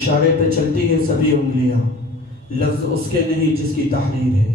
اشارے پہ چلتی ہے سبھی انگلیاں، لفظ اس کے نہیں جس کی تحریر ہے۔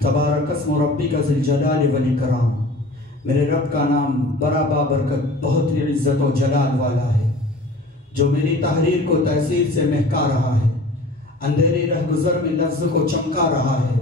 تبارک اسم ربک ذی الجلال والاکرام، میرے رب کا نام بڑا بابرکت بہت ہی عزت و جلال والا ہے، جو میری تحریر کو تاثیر سے مہکا رہا ہے، اندھیری رہگزر میں لفظ کو چمکا رہا ہے۔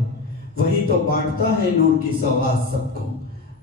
وہی تو بانٹتا ہے نور کی سوغات سب کو،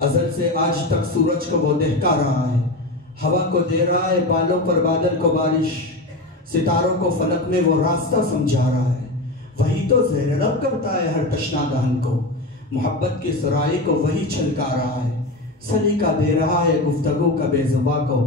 ازل سے آج تک سورج کو وہ دہکا رہا ہے، ہوا کو دے رہا ہے بالوں پر بادل کو بارش، ستاروں کو فلک میں وہ راستہ سمجھا رہا ہے۔ وہی تو زیر لب کرتا ہے ہر تشنا دہن کو، محبت کی سرائی کو وہی چھلکا رہا ہے، سلیقہ دے رہا ہے گفتگو کا بے زباں کو،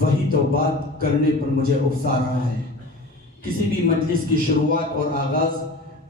وہی تو بات کرنے پر مجھے اکسا رہا ہے۔ کسی بھی مجلس کی شروعات اور آغاز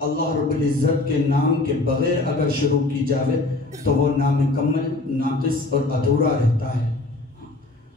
اللہ رب العزت کے نام کے بغیر اگر شروع کی جائے تو وہ نامکمل، ناقص اور ادھورا رہتا ہے۔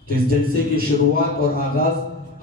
تو اس جلسے کی شروعات اور آغاز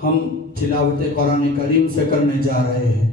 ہم تلاوت قرآن کریم سے کرنے جا رہے ہیں،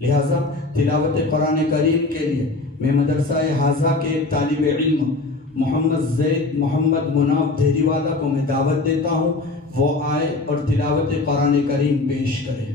لہٰذا تلاوت قرآن کریم کے لیے میں مدرسہ حاضہ کے ایک طالب علم محمد مناف دھیری والا کو میں دعوت دیتا ہوں، وہ آئے اور تلاوت قرآن کریم پیش کرے۔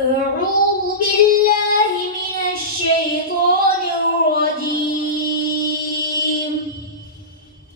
أعوذ بالله من الشيطان الرجيم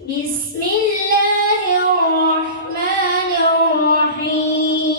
بسم الله الرحمن الرحيم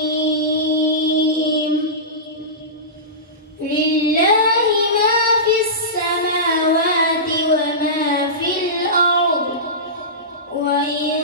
لله ما في السماوات وما في الأرض وإن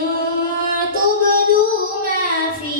تبدوا ما في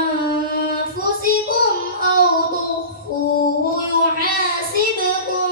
أنفسكم أو تخفوه يحاسبكم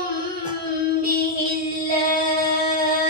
به الله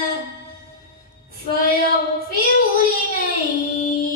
فيغفر لمن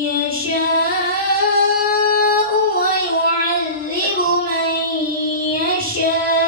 يشاء ويعذب من يشاء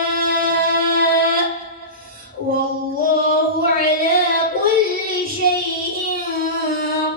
والله على كل شيء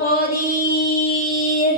قدير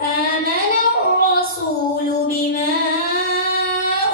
آمن الرسول بما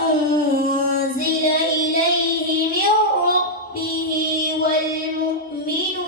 أنزل إليه من ربه والمؤمنون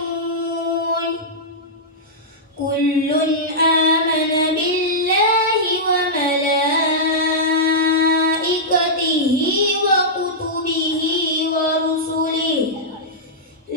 كل آمن بالله وملائكته وكتبه ورسله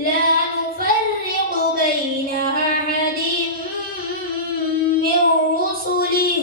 لا نفرق بين أحد من رسله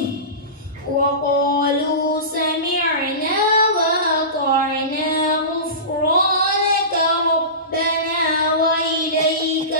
وقالوا سمعنا وأطعنا غفرانك ربنا وإليك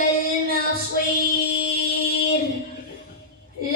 المصير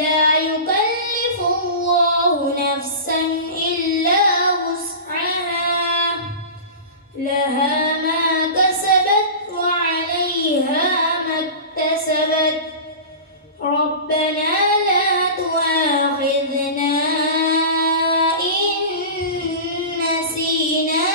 لا يكلف الله نفسا إلا وسعها لها ما كسبت وعليها ما اكتسبت ربنا لا تؤاخذنا إن نسينا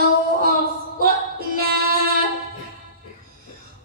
أو أخطأنا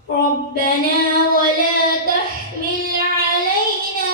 ربنا ولا تحمل علينا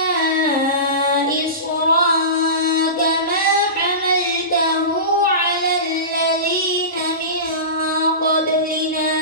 إصرا كما حملته على الذين من قبلنا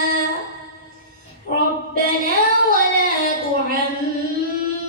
ربنا ولا تحملنا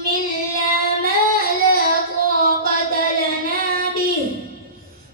ما لا طاقة لنا به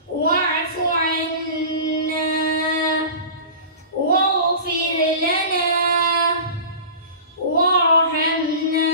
واعف عنا واغفر لنا وارحمنا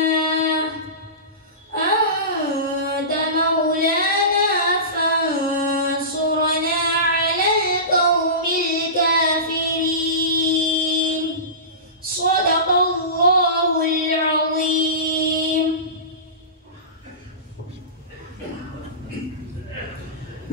أنت مولانا فانصرنا على القوم الكافرين صدق الله العظيم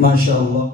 ماشاءاللہ،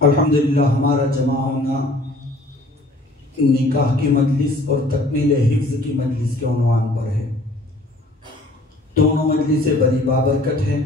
الحمدللہ ہمارا جمع ہونا نکاح کی مجلس اور تکمیل حفظ کی مجلس کے عنوان پر ہے۔ دونوں مجلسیں بڑی بابرکت ہیں۔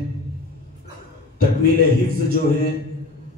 تکمیل حفظ جو ہے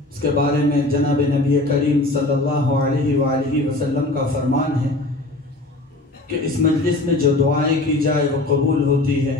اس کے بارے میں جناب نبی کریم صلی اللہ علیہ وآلہ وسلم کا فرمان ہے کہ اس مجلس میں جو دعائیں کی جائے وہ قبول ہوتی ہے۔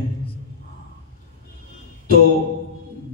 تو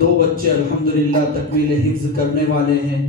2 بچے الحمدللہ تکمیل حفظ کرنے والے ہیں،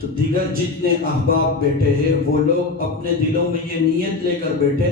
تو دیگر جتنے احباب بیٹھے ہیں وہ لوگ اپنے دلوں میں یہ نیت لے کر بیٹھے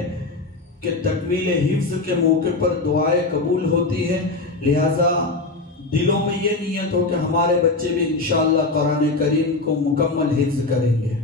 کہ تکمیل حفظ کے موقع پر دعائیں قبول ہوتی ہے، لہٰذا دلوں میں یہ نیت ہو کہ ہمارے بچے بھی انشاءاللہ قرآن کریم کو مکمل حفظ کریں گے،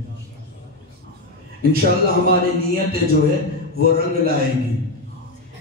انشاءاللہ ہماری نیتیں جو ہے وہ رنگ لائے گی۔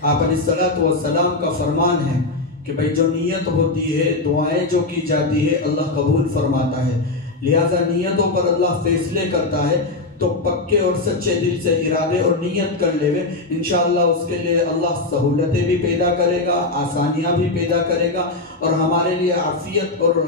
آپ علیہ الصلوۃ والسلام کا فرمان ہے کہ بھئی جو نیت ہوتی ہے، دعائیں جو کی جاتی ہے، اللہ قبول فرماتا ہے، لہٰذا نیتوں پر اللہ فیصلے کرتا ہے، تو پکے اور سچے دل سے ارادے اور نیت کر لے انشاءاللہ اس کے لیے اللہ سہولتیں بھی پیدا کرے گا، آسانیاں بھی پیدا کرے گا، اور ہمارے لیے عافیت اور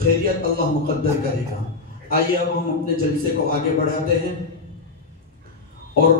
خیریت اللہ مقدر کرے گا۔ آئیے اب ہم اپنے جلسے کو آگے بڑھاتے ہیں، اور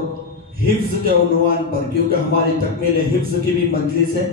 حفظ کے عنوان پر، کیونکہ ہماری تکمیل حفظ کی بھی مجلس ہے،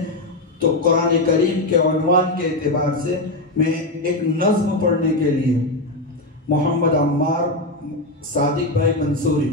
تو قرآن کریم کے عنوان کے اعتبار سے میں ایک نظم پڑھنے کے لیے محمد عمار صادق بھائی منصوری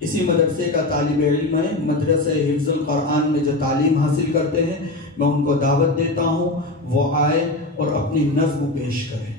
اسی مدرسے کا طالب علم ہے، مدرسہ حفظ القرآن میں جو تعلیم حاصل کرتے ہیں، میں ان کو دعوت دیتا ہوں وہ آئے اور اپنی نظم پیش کریں۔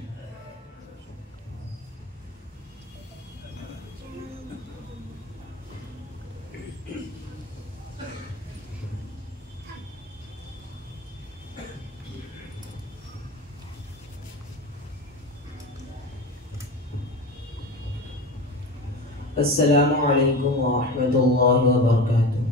السلام علیکم ورحمۃ اللہ وبرکاتہ۔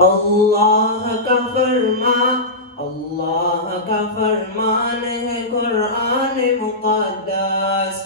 اللہ کا فرمان ہے قرآن مقدس،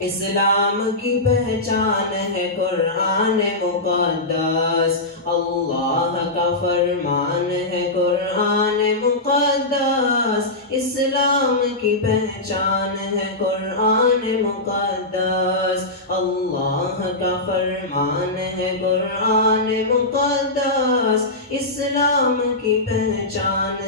اسلام کی پہچان ہے قرآن مقدس۔ اللہ کا فرمان ہے قرآن مقدس، اسلام کی پہچان ہے قرآن مقدس۔ اللہ کا فرمان ہے قرآن مقدس، اسلام کی پہچان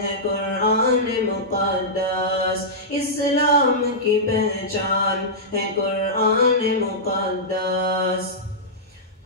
ہے قرآن مقدس۔ اسلام کی پہچان ہے قرآن مقدس۔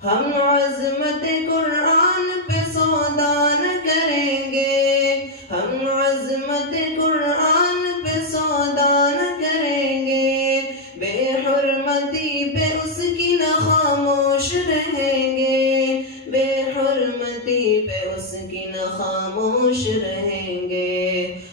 ہم عظمت قرآن پہ سودا نہ کریں گے، ہم عظمت قرآن پہ سودا نہ کریں گے، بے حرمتی پہ اس کی نہ خاموش رہیں گے، بے حرمتی پہ اس کی نہ خاموش رہیں گے۔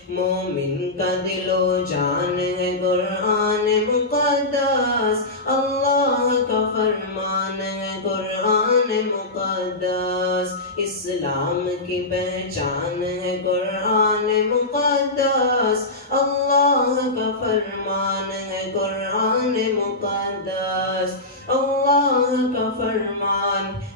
مومن کا دل و جان ہے قرآن مقدس، اللہ کا فرمان ہے قرآن مقدس۔ اسلام کی پہچان ہے قرآن مقدس، اللہ کا فرمان ہے قرآن مقدس، اللہ کا فرمان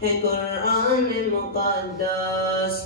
ہے قرآن مقدس۔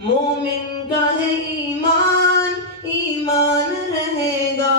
مومن کا ہے ایمان، ایمان رہے گا،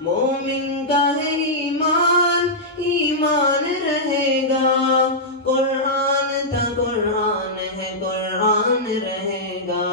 مومن کا ہے ایمان، ایمان رہے گا۔ قرآن تھا قرآن ہے قرآن رہے گا،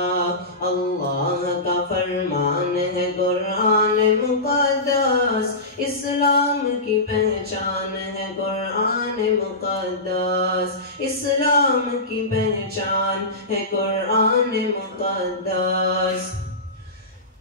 اللہ کا فرمان ہے قرآن مقدس۔ اسلام کی پہچان ہے قرآن مقدس، اسلام کی پہچان ہے قرآن مقدس۔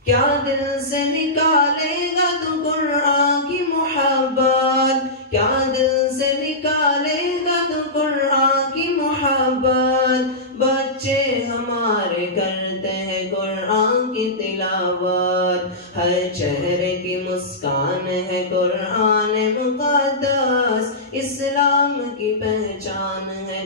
کیا دل سے نکالے گا تو قرآن کی محبت، کیا دل سے نکالے گا تو قرآن کی محبت۔ بچے ہمارے کرتے ہیں قرآن کی تلاوت، ہر چہرے کی مسکان ہے قرآن مقدس۔ اسلام کی پہچان ہے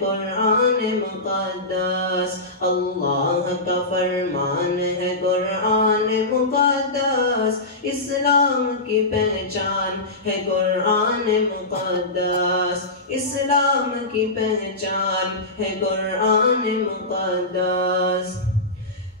قرآن مقدس، اللہ کا فرمان ہے قرآن مقدس۔ اسلام کی پہچان ہے قرآن مقدس، اسلام کی پہچان ہے قرآن مقدس۔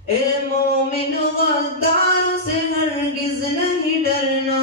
اے مومن غدار سے ہرگز نہیں ڈرنا،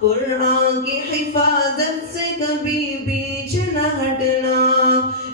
قرآن کی حفاظت سے کبھی پیچھے نہ ہٹنا۔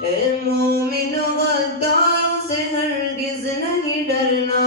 اے مومن غدار سے ہرگز نہیں ڈرنا،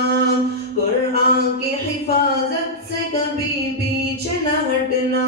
قرآن کی حفاظت سے کبھی پیچھے نہ ہٹنا۔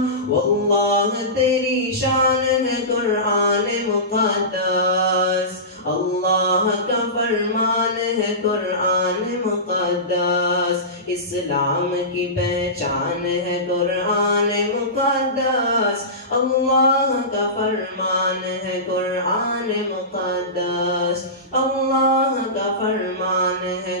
واللہ تیری شان ہے قرآن مقدس، اللہ اللہ کا فرمان ہے قرآن مقدس، اسلام کی پہچان ہے قرآن مقدس، اللہ کا فرمان ہے قرآن مقدس، اللہ کا فرمان ہے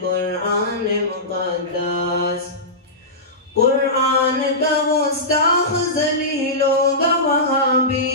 قرآن مقدس۔ قرآن کا گستاخ ذلیل ہوگا وہاں بھی،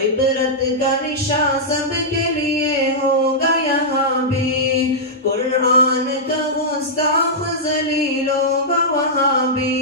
عبرت کا نشان سب کے لیے ہوگا یہاں بھی، قرآن کا گستاخ ذلیل ہوگا وہاں بھی،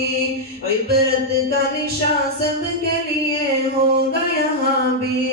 عبرت کا نشان سب کے لیے ہوگا یہاں بھی،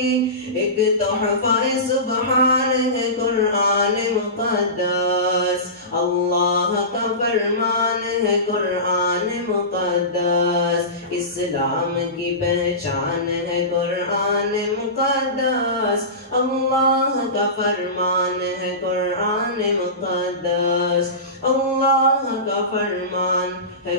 ایک تحفہ سبحان ہے قرآن مقدس، اللہ کا فرمان ہے قرآن مقدس، اسلام کی پہچان ہے قرآن مقدس، اللہ کا فرمان ہے قرآن مقدس، اللہ کا فرمان ہے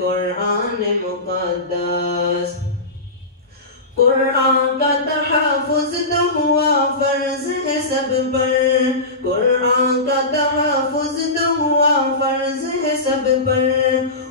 قرآن مقدس۔ قرآن کا تحفظ تو ہوا فرض ہے سب پر، قرآن کا تحفظ تو ہوا فرض ہے سب پر،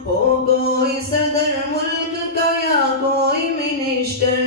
ہو کوئی صدر ملک کا یا کوئی منسٹر،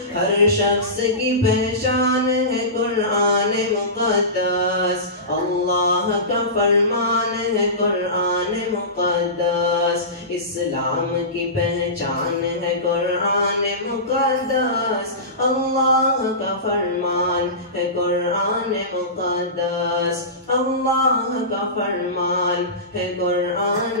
ہر شخص کی پہچان ہے قرآن مقدس، اللہ کا فرمان ہے قرآن مقدس، اسلام کی پہچان ہے قرآن مقدس، اللہ کا فرمان ہے قرآن مقدس، اللہ کا فرمان ہے قرآن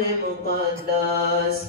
مقدس۔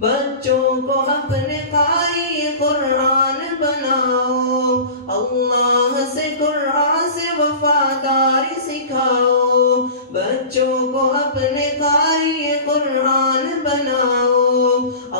بچوں کو اپنے قاری قرآن بناؤ، اللہ سے قرآن سے وفاداری سکھاؤ، بچوں کو اپنے قاری قرآن بناؤ،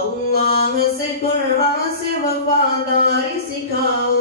اللہ سے قرآن سے وفاداری سکھاؤ،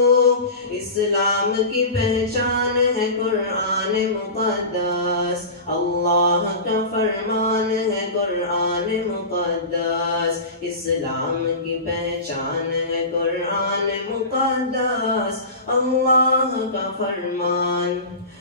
اسلام کی پہچان ہے قرآن مقدس، اللہ کا فرمان ہے قرآن مقدس، اسلام کی پہچان ہے قرآن مقدس، اللہ کا فرمان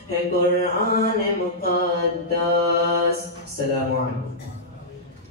ہے قرآن مقدس۔ السلام علیکم۔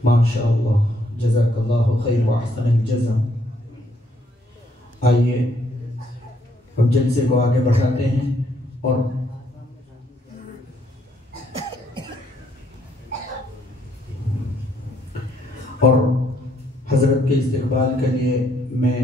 ماشاء اللہ، جزاک اللہ خیر و احسن الجزا۔ آئیے اب جلسے کو آگے بڑھاتے ہیں اور حضرت کے استقبال کے لیے میں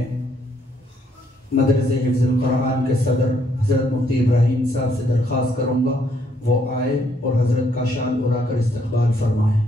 مدرسہ حفظ القرآن کے صدر حضرت مفتی ابراہیم صاحب سے درخواست کروں گا وہ آئے اور حضرت کا شان اڑا کر استقبال فرمائیں۔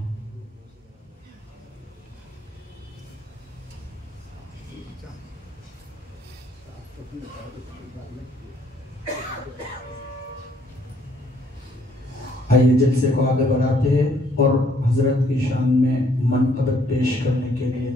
آئیے جلسے کو آگے بڑھاتے ہیں اور حضرت کی شان میں منقبت پیش کرنے کے لیے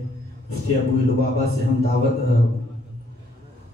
مفتی ابو لبابہ سے ہم دعوت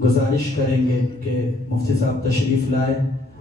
گزارش کریں گے کہ مفتی صاحب تشریف لائے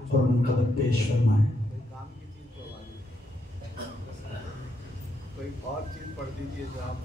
اور منقبت پیش فرمائیں۔ کوئی اور چیز پڑھ دیجیے جو آپ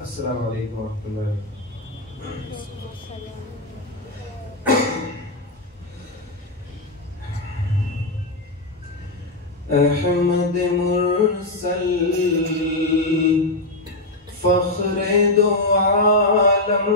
السلام علیکم ورحمۃ اللہ۔ احمد مرسل فخر دو عالم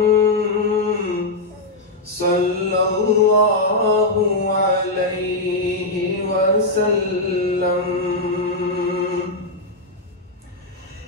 صلی اللہ علیہ وسلم،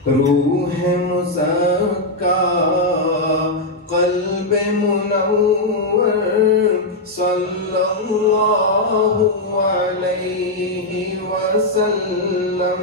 روح مزکا قلب منور صلی اللہ علیہ وسلم،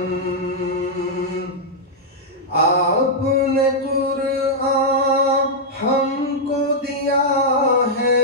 آپ نے قرآن ہم کو دیا ہے،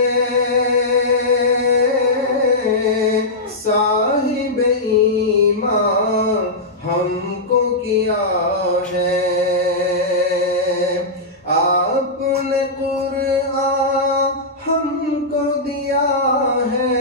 صاحب ایمان ہم کو کیا ہے، آپ نے قرآن ہم کو دیا ہے،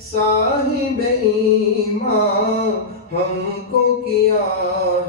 صاحب ایمان ہم کو کیا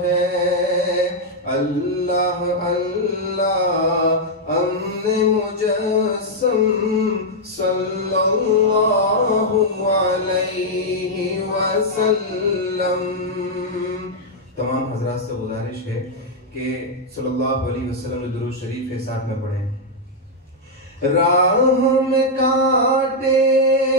ہے اللہ اللہ امن مجسم صلی اللہ علیہ وسلم۔ تمام حضرات سے گزارش ہے کہ صلی اللہ علیہ وسلم نے درود شریف کے ساتھ میں پڑھیں۔ راہ میں کانٹے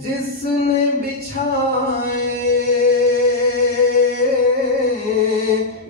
جس نے بچھائے،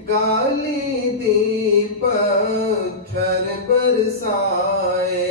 گالی دی پتھر برسائے۔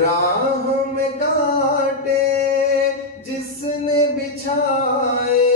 راہ میں کانٹے جس نے بچھائے،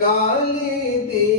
گالی دی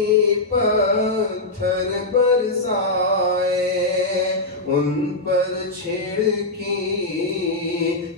پتھر برسائے۔ ان پر چھڑکی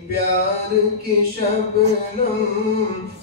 پیار کی شبنم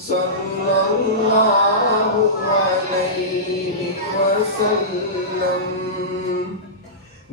صلی اللہ علیہ وسلم۔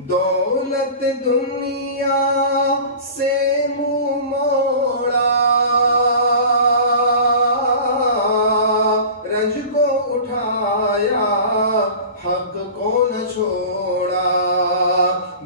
دولت دنیا سے منہ موڑا، رنج کو اٹھایا حق کو نہ چھوڑا۔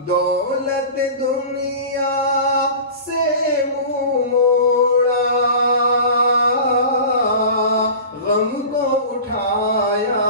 دولت دنیا سے منہ موڑا، غم کو اٹھایا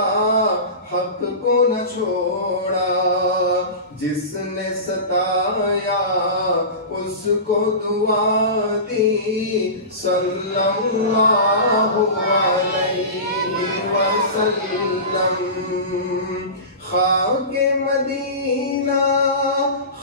حق کو نہ چھوڑا۔ جس نے ستایا اس کو دعا دی صلی اللہ علیہ وسلم۔ خاک مدینہ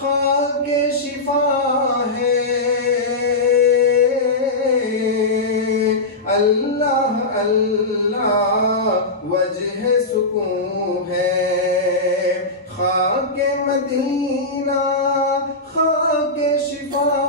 خاک شفا ہے، اللہ اللہ وجہ سکون ہے۔ خاک مدینہ خاک شفا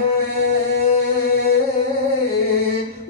ہے،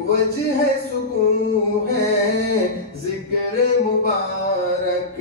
وجہ سکون ہے۔ ذکر مبارک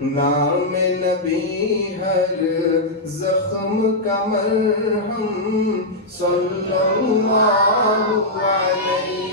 نام نبی ہر زخم کا مرہم صلی اللہ علیہ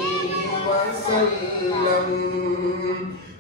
وسلم۔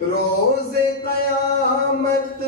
روز قیامت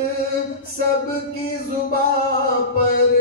سب کی زباں پر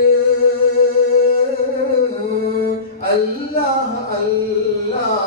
اللہ اللہ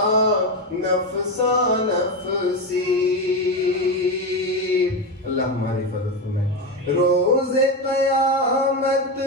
نفسا نفسی، اللہ ہماری حفاظت فرمائے۔ روز قیامت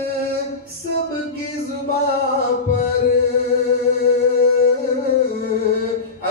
سب کی زباں پر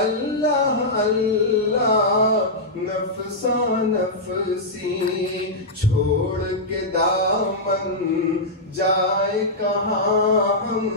اللہ اللہ نفسا نفسی۔ چھوڑ کے دامن جائے کہاں ہم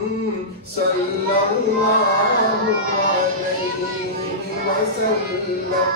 صلی اللہ علیہ وسلم۔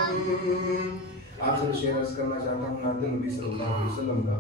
آخر شعر عرض کرنا چاہتا ہوں نعت نبی صلی اللہ علیہ وسلم کا۔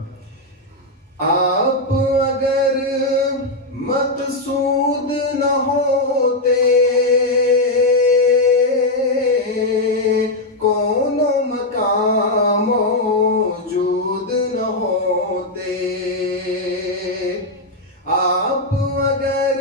آپ اگر مقصود نہ ہوتے، کون و مقام موجود نہ ہوتے۔ آپ اگر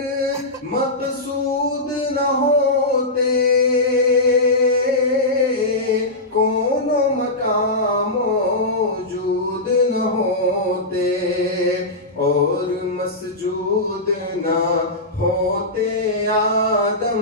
مقصود نہ ہوتے، کون و مقام موجود نہ ہوتے، اور مسجود نہ ہوتے آدم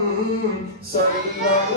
صلی اللہ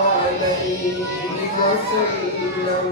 علیہ وسلم۔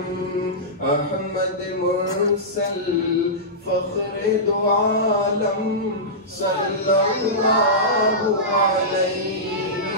احمد مرسل فخر دو عالم صلی اللہ علیہ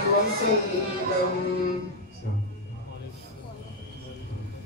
وسلم۔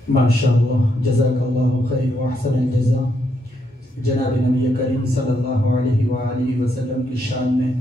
ماشاءاللہ، جزاک اللہ خیر و احسن الجزا۔ جناب نبی کریم صلی اللہ علیہ وآلہ وسلم کی شان میں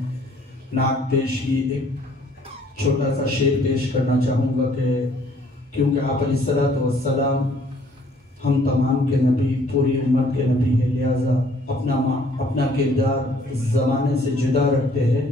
نعت پیش کی ایک چھوٹا سا شعر پیش کرنا چاہوں گا کہ کیونکہ آپ علیہ السلام ہم تمام کے نبی، پوری امت کے نبی ہے، لہٰذا اپنا کردار زمانے سے جدا رکھتے ہیں۔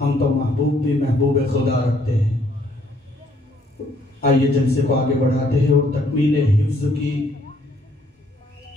ہم تو محبوب بھی محبوب خدا رکھتے ہیں۔ آئیے جلسے کو آگے بڑھاتے ہیں اور تکمیل حفظ کی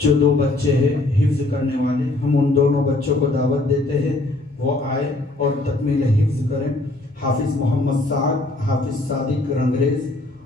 جو دو بچے ہیں حفظ کرنے والے، ہم ان دونوں بچوں کو دعوت دیتے ہیں وہ آئے اور تکمیل حفظ کریں۔ حافظ محمد سعد، حافظ صادق رنگریز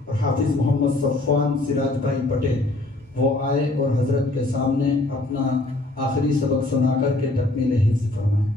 اور حافظ محمد صفوان سراج بھائی پٹیل وہ آئے اور حضرت کے سامنے اپنا آخری سبق سنا کر کے تکمیل حفظ فرمائیں۔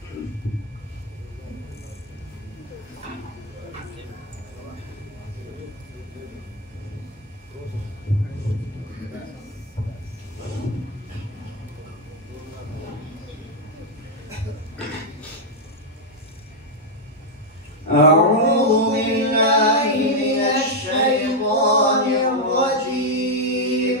أعوذ بالله من الشيطان الرجيم.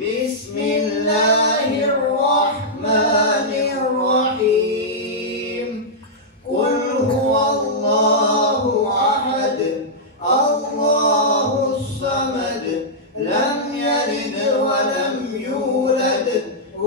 بسم الله الرحمن الرحيم. قل هو الله أحد الله الصمد لم يلد ولم يولد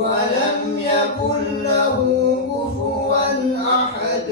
ولم يكن له كفوا أحد.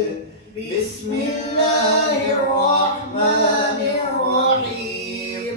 بسم الله الرحمن الرحيم.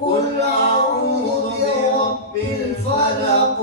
قل أعوذ برب الفلق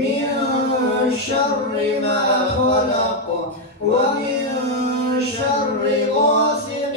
من شر ما خلق ومن شر غاسق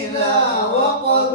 إذا وقب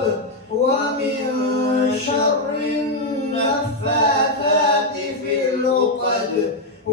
ومن شر النفاثات في العقد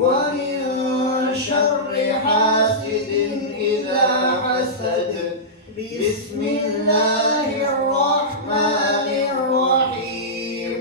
ومن شر حاسد إذا حسد. بسم الله الرحمن الرحيم.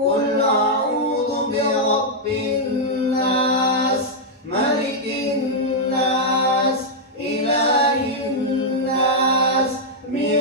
قل أعوذ برب الناس ملك الناس إله الناس من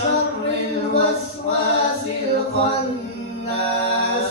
شر الوسواس الخناس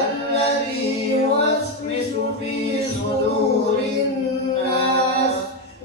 الذي يوسوس في صدور الناس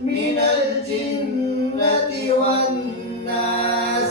من الجنة والناس.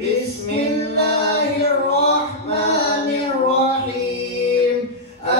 بسم الله الرحمن الرحيم.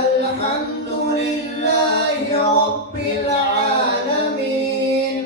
الحمد لله رب العالمين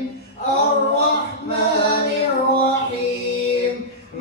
الرحمن الرحيم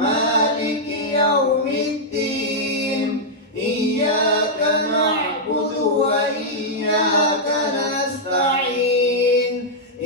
مالك يوم الدين. إياك نعبد وإياك نستعين.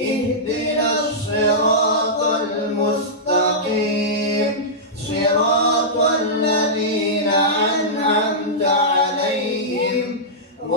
اهدنا الصراط المستقيم صراط الذين أنعمت عليهم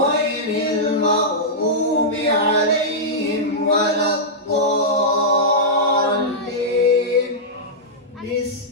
غير المغضوب عليهم ولا الضالين.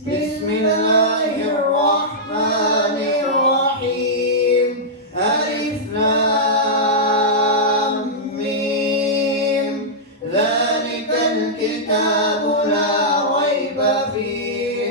بسم الله الرحمن الرحيم. ألف لام ميم. ذلك الكتاب لا ريب فيه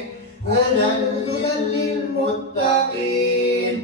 هدى للمتقين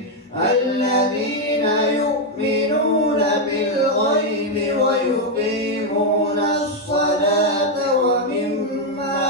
الذين يؤمنون بالغيب ويقيمون الصلاة ومما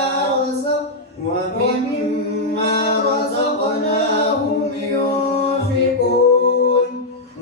رزقناهم ينفقون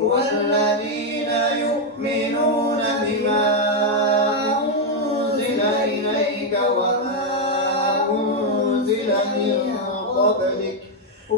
والذين يؤمنون بما أنزل إليك وما أنزل من قبلك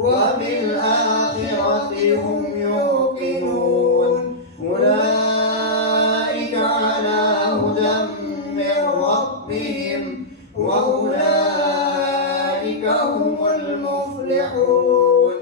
وبالآخرة هم يوقنون. أولئك على هدى من ربهم وأولئك هم المفلحون.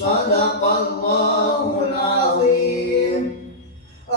صدق الله العظيم.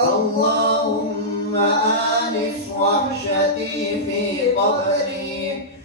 اللهم آنس وحشتي في قبري.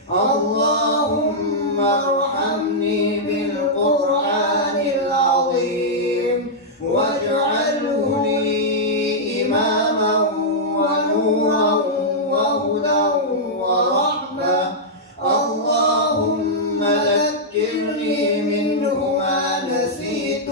اللهم ارحمني بالقرآن العظيم واجعله لي إماما ونورا وهدى ورحمة. اللهم ذكرني منه ما نسيت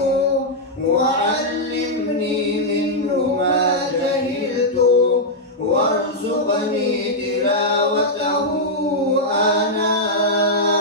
وعلمني منه ما جهلت وارزقني تلاوته آناء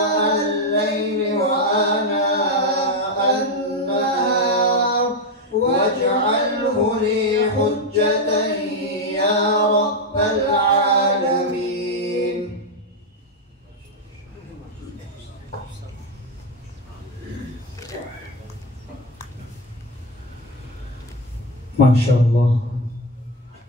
ماشاءاللہ،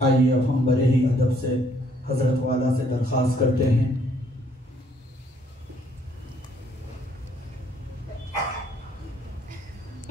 آئیے اب ہم بڑے ہی ادب سے حضرت والا سے درخواست کرتے ہیں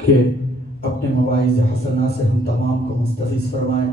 کہ اپنے مواعظ حسنہ سے ہم تمام کو مستفیض فرمائیں۔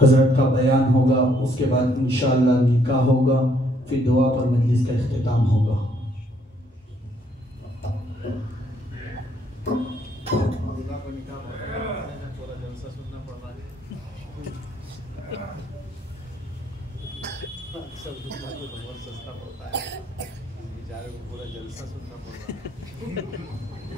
حضرت کا بیان ہوگا، اس کے بعد انشاءاللہ نکاح ہوگا، پھر دعا پر مجلس کا اختتام ہوگا۔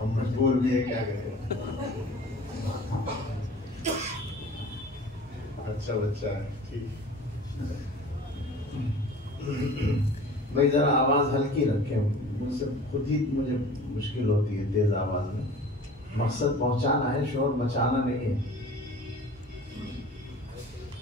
ہم مجبور بھی ہے، کیا کریں؟ اچھا بچہ ہے، ٹھیک۔ بھائی ذرا آواز ہلکی رکھیں، مجھ سے خود ہی مجھے مشکل ہوتی ہے تیز آواز میں۔ مقصد پہنچانا ہے، شور مچانا نہیں ہے۔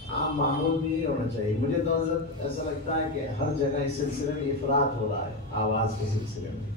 عام معمول بھی نہیں ہونا چاہیے۔ مجھے تو حضرت ایسا لگتا ہے کہ ہر جگہ اس سلسلے میں افراط ہو رہا ہے، آواز کے سلسلے میں،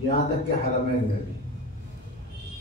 یہاں تک کہ حرمین میں بھی۔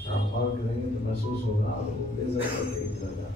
آپ غور کریں گے تو محسوس ہوگا اور وہ بے ضرورت ایک جگہ۔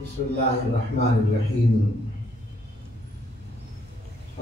بسم اللہ الرحمن الرحیم۔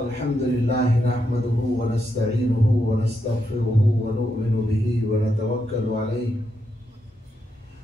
الحمد للہ نحمده ونستعینه ونستغفره ونؤمن به ونتوکل علیہ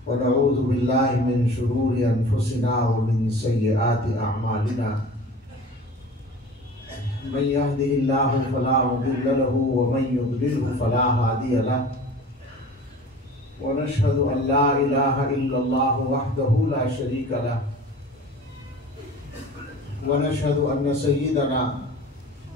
ونعوذ باللہ من شرور انفسنا ومن سیئات اعمالنا، من يهده الله فلا مضل له ومن يضلل فلا هادي له، ونشهد أن لا إله إلا الله وحده لا شريك له، ونشهد أن سيدنا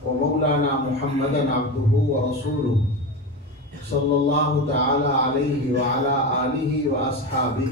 ومولانا محمدا عبده ورسوله صلى الله تعالى عليه وعلى آله وأصحابه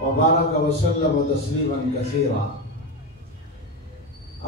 وبارك وسلم تسليما كثيرا،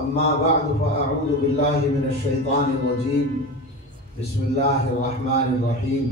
أما بعد فأعوذ بالله من الشيطان الرجيم، بسم الله الرحمن الرحيم،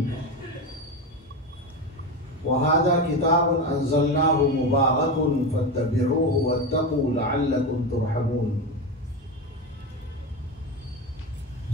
وهذا كتاب أنزلناه مبارك فاتبعوه واتقوا لعلكم ترحمون،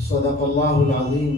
صدق الله العظيم۔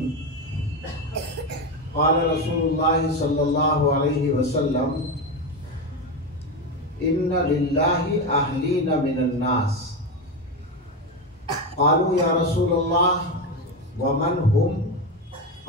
قال رسول الله صلى الله عليه وسلم، إن لله أهلين من الناس، قالوا يا رسول الله ومن هم؟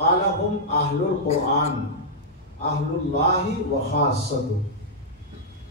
قال هم أهل القرآن، أهل الله وخاصته،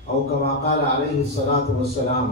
أو كما قال عليه الصلاة والسلام۔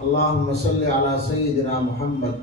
اللهم صل على سيدنا محمد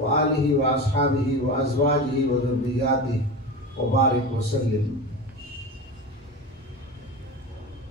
وآلہ وأصحابہ وأزواجہ وذریاتہ وبارک وسلم۔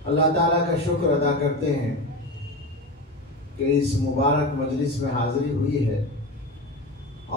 اللہ تعالیٰ کا شکر ادا کرتے ہیں کہ اس مبارک مجلس میں حاضری ہوئی ہے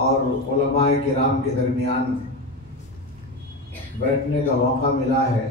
اور علماء کرام کے درمیان بیٹھنے کا موقع ملا ہے۔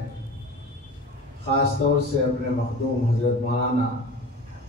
خاص طور سے اپنے مخدوم حضرت مولانا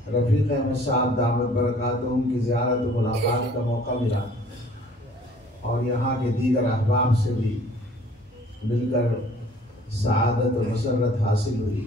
رفیق احمد صاحب دامت برکاتہم کی زیارت و ملاقات کا موقع ملا، اور یہاں کے دیگر احباب سے بھی مل کر سعادت و مسرت حاصل ہوئی۔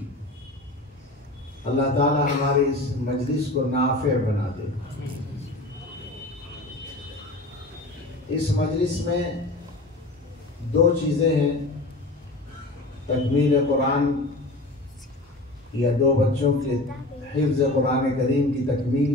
اللہ تعالی ہماری اس مجلس کو نافع بنا دے۔ اس مجلس میں دو چیزیں ہیں، تکمیل قرآن یا دو بچوں کے حفظ قرآن کریم کی تکمیل،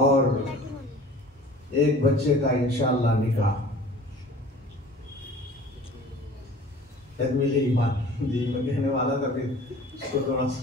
اور ایک بچے کا انشاءاللہ نکاح۔ تکمیل ایمان جی میں کہنے والا تھا، پھر اس کو تھوڑا سا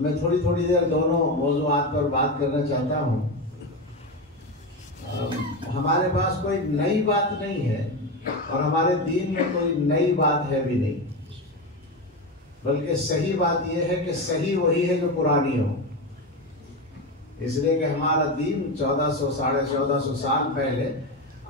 میں تھوڑی دیر دونوں موضوعات پر بات کرنا چاہتا ہوں۔ ہمارے پاس کوئی نئی بات نہیں ہے، اور ہمارے دین میں کوئی نئی بات ہے بھی نہیں، بلکہ صحیح بات یہ ہے کہ صحیح وہی ہے جو پرانی ہو۔ اس لیے کہ ہمارا دین 1400 ساڑھے 1400 سال پہلے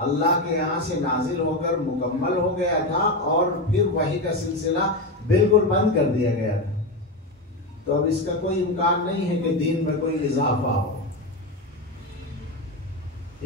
اللہ کے یہاں سے نازل ہو کر مکمل ہو گیا تھا، اور پھر وحی کا سلسلہ بالکل بند کر دیا گیا تھا۔ تو اب اس کا کوئی امکان نہیں ہے کہ دین میں کوئی اضافہ ہو۔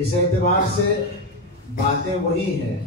اس اعتبار سے باتیں وہی ہیں،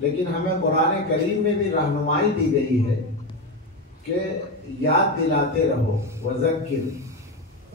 لیکن ہمیں قرآن کریم میں بھی رہنمائی دی گئی ہے کہ یاد دلاتے رہو، وذکر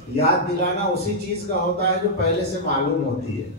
یاد دلانا اسی چیز کا ہوتا ہے جو پہلے سے معلوم ہوتی ہے.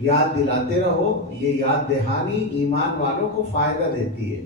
یاد دلاتے رہو. یہ یاد دہانی ایمان والوں کو فائدہ دیتی ہے.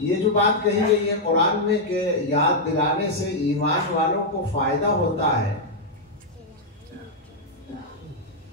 یہ جو بات کہی گئی ہے قرآن میں کہ یاد دلانے سے ایمان والوں کو فائدہ ہوتا ہے،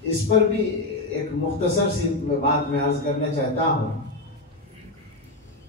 اس پر بھی ایک مختصر سی بات میں عرض کرنا چاہتا ہوں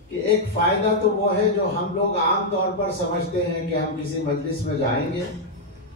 کہ ایک فائدہ تو وہ ہے جو ہم لوگ عام طور پر سمجھتے ہیں کہ ہم کسی مجلس میں جائیں گے،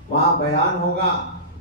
وہاں بیان ہوگا،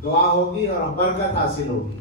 دعا ہوگی اور برکت حاصل ہوگی.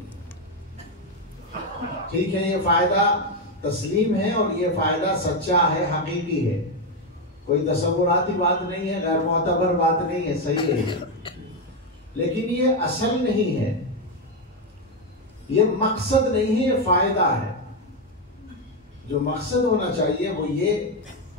ٹھیک ہے، یہ فائدہ تسلیم ہے اور یہ فائدہ سچا ہے، حقیقی ہے، کوئی تصوراتی بات نہیں ہے، غیر معتبر بات نہیں ہے، صحیح ہے. لیکن یہ اصل نہیں ہے، یہ مقصد نہیں ہے، یہ فائدہ ہے. جو مقصد ہونا چاہیے وہ یہ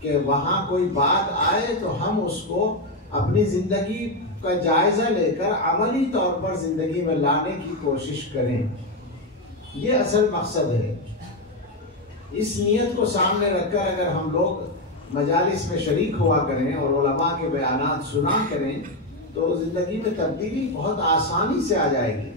کہ وہاں کوئی بات آئے تو ہم اس کو اپنی زندگی کا جائزہ لے کر عملی طور پر زندگی میں لانے کی کوشش کریں. یہ اصل مقصد ہے. اس نیت کو سامنے رکھ کر اگر ہم لوگ مجالس میں شریک ہوا کریں اور علماء کے بیانات سنا کریں تو زندگی میں تبدیلی بہت آسانی سے آ جائے گی.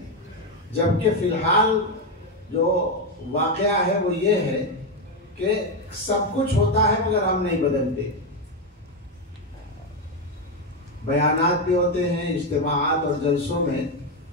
جبکہ فی الحال جو واقعہ ہے وہ یہ ہے کہ سب کچھ ہوتا ہے مگر ہم نہیں بدلتے. بیانات بھی ہوتے ہیں، اجتماعات اور جلسوں میں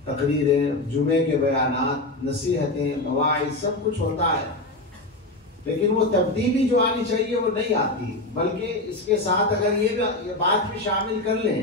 تقریریں، جمعے کے بیانات، نصیحتیں، مواعظ، سب کچھ ہوتا ہے، لیکن وہ تبدیلی جو آنی چاہیے وہ نہیں آتی. بلکہ اس کے ساتھ اگر یہ بات بھی شامل کر لیں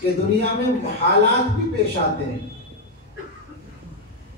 کہ دنیا میں حالات بھی پیش آتے ہیں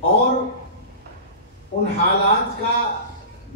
اور ان حالات کا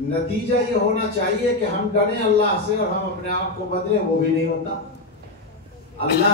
نتیجہ یہ ہونا چاہیے کہ ہم ڈریں اللہ سے اور ہم اپنے آپ کو بدلیں، وہ بھی نہیں ہوتا. اللہ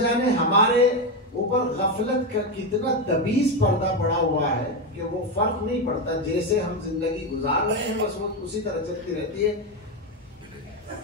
جانے ہمارے اوپر غفلت کا کتنا تبیز پردہ پڑا ہوا ہے کہ وہ فرق نہیں پڑتا. جیسے ہم زندگی گزار رہے ہیں بس وہ اسی طرح چلتی رہتی ہے.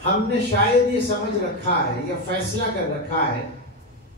ہم نے شاید یہ سمجھ رکھا ہے یا فیصلہ کر رکھا ہے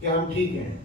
کہ ہم ٹھیک ہیں،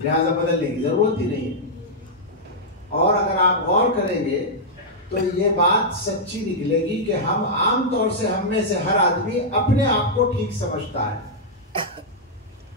لہذا بدلنے کی ضرورت ہی نہیں ہے. اور اگر آپ غور کریں گے تو یہ بات سچی نکلے گی کہ ہم عام طور سے ہم میں سے ہر آدمی اپنے آپ کو ٹھیک سمجھتا ہے.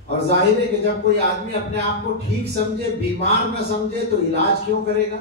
اور ظاہر ہے کہ جب کوئی آدمی اپنے آپ کو ٹھیک سمجھے، بیمار نہ سمجھے تو علاج کیوں کرے گا؟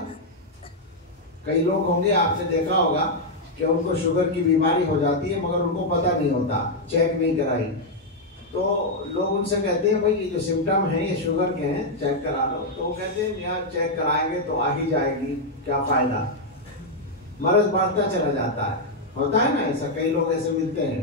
کئی لوگ ہوں گے، آپ نے دیکھا ہوگا کہ ان کو شوگر کی بیماری ہو جاتی ہے مگر ان کو پتہ نہیں ہوتا، چیک نہیں کرائی. تو لوگ ان سے کہتے ہیں بھائی یہ جو سمٹم ہیں یہ شوگر کے ہیں، چیک کرا لو. تو وہ کہتے ہیں یار چیک کرائیں گے تو آ ہی جائے گی، کیا فائدہ، مرض بڑھتا چلا جاتا ہے. ہوتا ہے نا ایسا، کئی لوگ ایسے ملتے ہیں،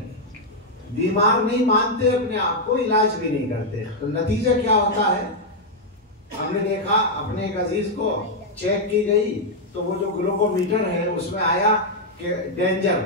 بیمار نہیں مانتے اپنے آپ کو، علاج بھی نہیں کرتے. تو نتیجہ کیا ہوتا ہے؟ ہم نے دیکھا اپنے ایک عزیز کو چیک کی گئی تو وہ جو گلوکو میٹر ہے اس میں آیا کہ ڈینجر،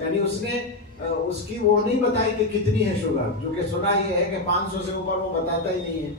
یعنی اس نے اس کی وہ نہیں بتائی کہ کتنی ہے شوگر، جو کہ سنا یہ ہے کہ 500 سے اوپر وہ بتاتا ہی نہیں ہے.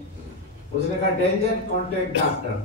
اس نے کہا ڈینجر، کانٹیکٹ ڈاکٹر،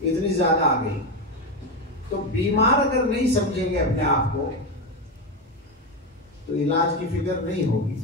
اتنی زیادہ آ گئی. تو بیمار اگر نہیں سمجھیں گے اپنے آپ کو تو علاج کی فکر نہیں ہوگی.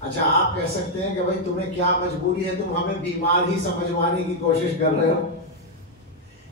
اچھا آپ کہہ سکتے ہیں کہ بھائی تمہیں کیا مجبوری ہے، تم ہمیں بیمار ہی سمجھوانے کی کوشش کر رہے ہو،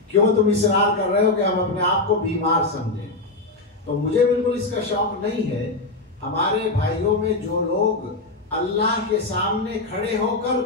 کیوں تم اصرار کر رہے ہو کہ ہم اپنے آپ کو بیمار سمجھیں؟ تو مجھے بالکل اس کا شوق نہیں ہے. ہمارے بھائیوں میں جو لوگ اللہ کے سامنے کھڑے ہو کر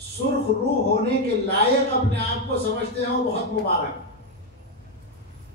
سرخ روح ہونے کے لائق اپنے آپ کو سمجھتے ہیں وہ بہت مبارک.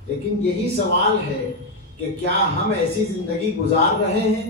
لیکن یہی سوال ہے کہ کیا ہم ایسی زندگی گزار رہے ہیں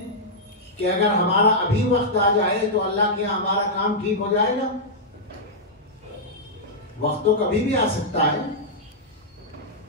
کہ اگر ہمارا ابھی وقت آ جائے تو اللہ کے یہاں ہمارا کام ٹھیک ہو جائے گا؟ وقت تو کبھی بھی آ سکتا ہے.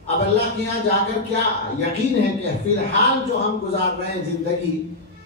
اب اللہ کے یہاں جا کر کیا یقین ہے کہ فی الحال جو ہم گزار رہے ہیں زندگی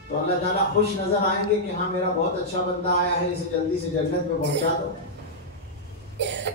تو اللہ تعالیٰ خوش نظر آئیں گے کہ ہاں میرا بہت اچھا بندہ آیا ہے، اسے جلدی سے جنت میں پہنچا دو؟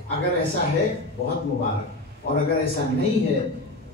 اگر ایسا ہے بہت مبارک، اور اگر ایسا نہیں ہے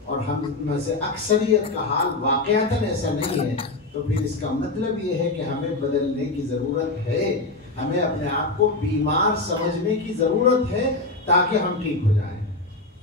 اور ہم میں سے اکثریت کا حال واقعتاً ایسا نہیں ہے تو پھر اس کا مطلب یہ ہے کہ ہمیں بدلنے کی ضرورت ہے. ہمیں اپنے آپ کو بیمار سمجھنے کی ضرورت ہے تاکہ ہم ٹھیک ہو جائیں.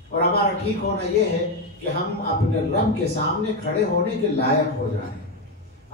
اور ہمارا ٹھیک ہونا یہ ہے کہ ہم اپنے رب کے سامنے کھڑے ہونے کے لائق ہو جائیں،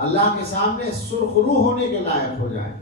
اللہ کے سامنے سرخرو ہونے کے لائق ہو جائیں.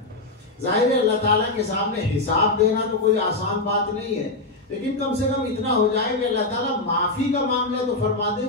ظاہر ہے اللہ تعالیٰ کے سامنے حساب دینا تو کوئی آسان بات نہیں ہے، لیکن کم سے کم اتنا ہو جائے کہ اللہ تعالیٰ معافی کا معاملہ تو فرما دے،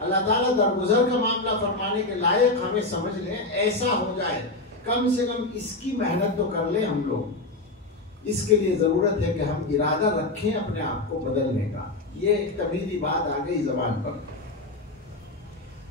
اللہ تعالیٰ درگزر کا معاملہ فرمانے کے لائق ہمیں سمجھ لیں، ایسا ہو جائے، کم سے کم اس کی محنت تو کر لیں ہم لوگ۔ اس کے لیے ضرورت ہے کہ ہم ارادہ رکھیں اپنے آپ کو بدلنے کا۔ یہ ایک تمیزی بات آ گئی زبان پر۔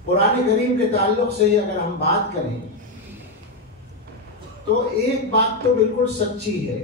قرآن کریم کے تعلق سے ہی اگر ہم بات کریں تو ایک بات تو بالکل سچی ہے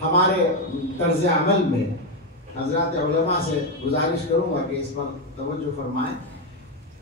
ہمارے طرز عمل میں۔ حضرات علماء سے گزارش کروں گا کہ اس پر توجہ فرمائیں۔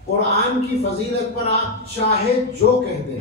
قرآن کی فضیلت پر آپ چاہے جو کہہ دیں،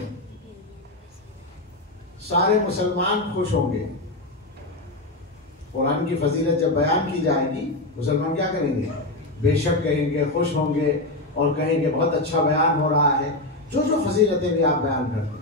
سارے مسلمان خوش ہوں گے۔ قرآن کی فضیلت جب بیان کی جائے گی، مسلمان کیا کریں گے؟ بے شک کہیں گے، خوش ہوں گے اور کہیں گے بہت اچھا بیان ہو رہا ہے۔ جو فضیلتیں بھی آپ بیان کرتے ہیں،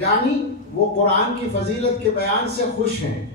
یعنی وہ قرآن کی فضیلت کے بیان سے خوش ہیں،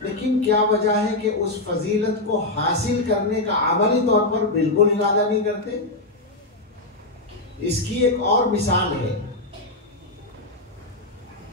لیکن کیا وجہ ہے کہ اس فضیلت کو حاصل کرنے کا عملی طور پر بالکل ارادہ نہیں کرتے؟ اس کی ایک اور مثال ہے،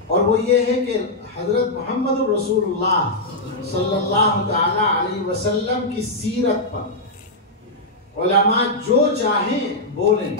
اور وہ یہ ہے کہ حضرت محمد رسول اللہ صلی اللہ تعالی علیہ وسلم کی سیرت پر علماء جو چاہیں بولیں،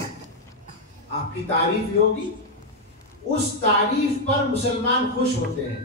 آپ کی تعریف ہی ہوگی، اس تعریف پر مسلمان خوش ہوتے ہیں،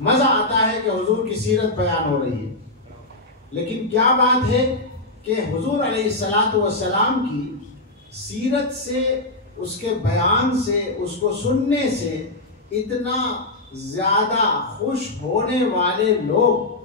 مزہ آتا ہے کہ حضور کی سیرت بیان ہو رہی ہے۔ لیکن کیا بات ہے کہ حضور علیہ السلام کی سیرت سے، اس کے بیان سے، اس کو سننے سے اتنا زیادہ خوش ہونے والے لوگ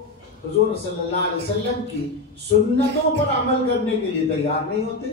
حضور صلی اللہ علیہ وسلم کی سنتوں پر عمل کرنے کے لیے تیار نہیں ہوتے۔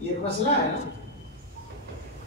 یہ ایک مسئلہ ہے نا،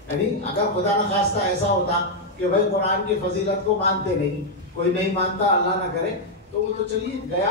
یعنی اگر خدا نخواستہ ایسا ہوتا کہ بھائی قرآن کی فضیلت کو مانتے نہیں، کوئی نہیں مانتا، اللہ نہ کرے، تو وہ تو چلیے گیا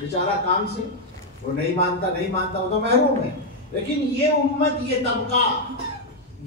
بیچارہ کام سے، وہ نہیں مانتا وہ تو محروم ہے۔ لیکن یہ امت، یہ طبقہ،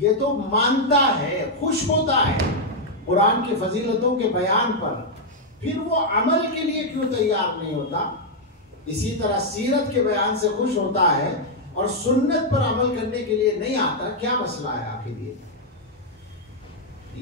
یہ تو مانتا ہے، خوش ہوتا ہے قرآن کی فضیلتوں کے بیان پر، پھر وہ عمل کے لیے کیوں تیار نہیں ہوتا؟ اسی طرح سیرت کے بیان سے خوش ہوتا ہے اور سنت پر عمل کرنے کے لیے نہیں آتا، کیا مسئلہ ہے آخر؟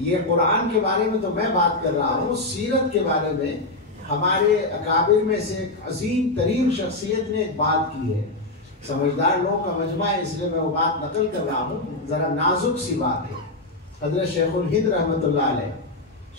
یہ قرآن کے بارے میں تو میں بات کر رہا ہوں، سیرت کے بارے میں ہمارے اکابر میں سے ایک عظیم ترین شخصیت نے ایک بات کی ہے، سمجھدار لوگوں کا مجمع ہے اس لیے میں وہ بات نقل کر رہا ہوں، ذرا نازک سی بات ہے۔ حضرت شیخ الہند رحمۃ اللہ علیہ،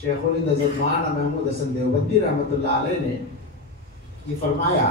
شیخ الہند حضرت مولانا محمود حسن دیوبندی رحمۃ اللہ علیہ نے یہ فرمایا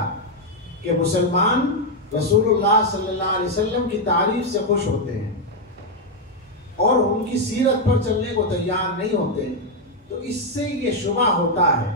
کہ مسلمان رسول اللہ صلی اللہ علیہ وسلم کی تعریف سے خوش ہوتے ہیں اور ان کی سیرت پر چلنے کو تیار نہیں ہوتے، تو اس سے یہ شبہ ہوتا ہے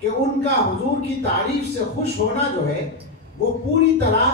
کہ ان کا حضور کی تعریف سے خوش ہونا جو ہے وہ پوری طرح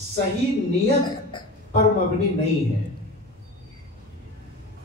صحیح نیت پر مبنی نہیں ہے،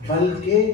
بلکہ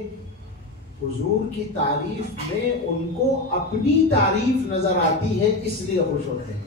حضور کی تعریف میں ان کو اپنی تعریف نظر آتی ہے، اس لیے خوش ہوتے ہیں۔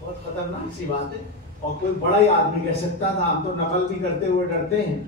بہت خطرناک سی بات ہے، اور کوئی بڑا ہی آدمی کہہ سکتا تھا، ہم تو نقل بھی کرتے ہوئے ڈرتے ہیں،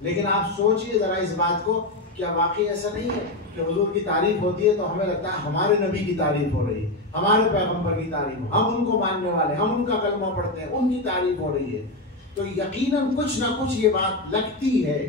لیکن آپ سوچئے ذرا اس بات کو، کیا واقعی ایسا نہیں ہے کہ حضور کی تعریف ہوتی ہے تو ہمیں لگتا ہے ہمارے نبی کی تعریف ہو رہی ہے، ہمارے پیغمبر کی تعریف، ہم ان کو ماننے والے، ہم ان کا کلمہ پڑھتے ہیں، ان کی تعریف ہو رہی ہے، تو یقیناً کچھ نہ کچھ یہ بات لگتی ہے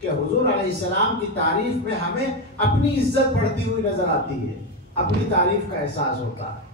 کہ حضور علیہ السلام کی تعریف میں ہمیں اپنی عزت بڑھتی ہوئی نظر آتی ہے، اپنی تعریف کا احساس ہوتا ہے۔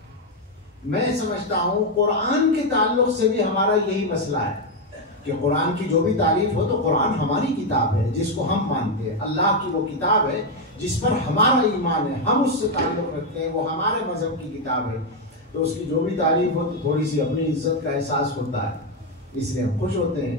میں سمجھتا ہوں قرآن کے تعلق سے بھی ہمارا یہی مسئلہ ہے کہ قرآن کی جو بھی تعریف ہو تو قرآن ہماری کتاب ہے جس کو ہم مانتے ہیں، اللہ کی وہ کتاب ہے جس پر ہمارا ایمان ہے، ہم اس سے تعلق رکھتے ہیں، وہ ہمارے مذہب کی کتاب ہے، تو اس کی جو بھی تعریف ہو تو تھوڑی سی اپنی عزت کا احساس ہوتا ہے، اس لیے ہم خوش ہوتے ہیں۔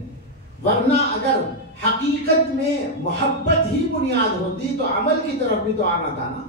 ورنہ اگر حقیقت میں محبت ہی بنیاد ہوتی تو عمل کی طرف بھی تو آنا تھا نا،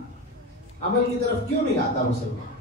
عمل کی طرف کیوں نہیں آتا مسلمان؟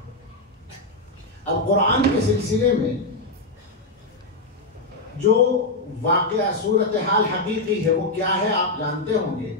اب قرآن کے سلسلے میں جو واقعہ صورتحال حقیقی ہے وہ کیا ہے آپ جانتے ہوں گے۔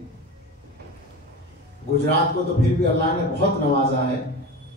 گجرات کو تو پھر بھی اللہ نے بہت نوازا ہے،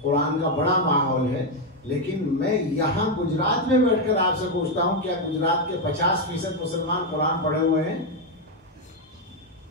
قرآن کا بڑا ماحول ہے، لیکن میں یہاں گجرات میں بیٹھ کر آپ سے پوچھتا ہوں کیا گجرات کے 50% مسلمان قرآن پڑھے ہوئے ہیں؟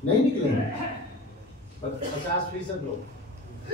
نہیں نکلے ہیں 50% لوگ،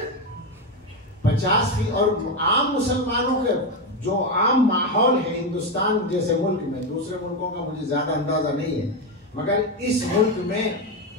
50%، اور عام مسلمانوں کے جو عام ماحول ہے ہندوستان جیسے ملک میں، دوسرے ملکوں کا مجھے زیادہ اندازہ نہیں ہے، مگر اس ملک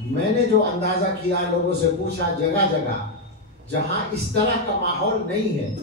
میں نے جو اندازہ کیا، لوگوں سے پوچھا جگہ جگہ، جہاں اس طرح کا ماحول نہیں ہے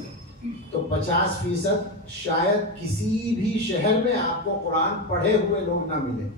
تو 50% شاید کسی بھی شہر میں آپ کو قرآن پڑھے ہوئے لوگ نہ ملیں،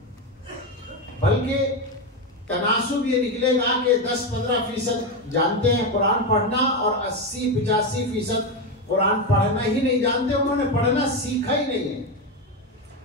بلکہ تناسب یہ نکلے گا کہ 10-15% جانتے ہیں قرآن پڑھنا اور 80-85% قرآن پڑھنا ہی نہیں جانتے، انہوں نے پڑھنا سیکھا ہی نہیں ہے۔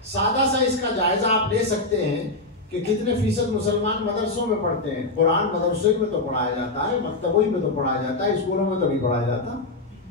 سادہ سا اس کا جائزہ آپ لے سکتے ہیں کہ کتنے فیصد مسلمان مدرسوں میں پڑھتے ہیں۔ قرآن مدرسوں میں تو پڑھایا جاتا ہے، مکتبوں میں تو پڑھایا جاتا ہے، اسکولوں میں تو نہیں پڑھایا جاتا،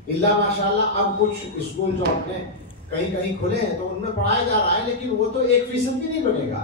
اللہ ماشاءاللہ اب کچھ اسکول جو اپنے کہیں کھلے ہیں تو ان میں پڑھایا جا رہا ہے، لیکن وہ تو 1% بھی نہیں بنے گا،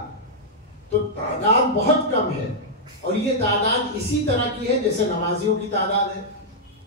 تو تعداد بہت کم ہے۔ اور یہ تعداد اسی طرح کی ہے جیسے نمازیوں کی تعداد ہے۔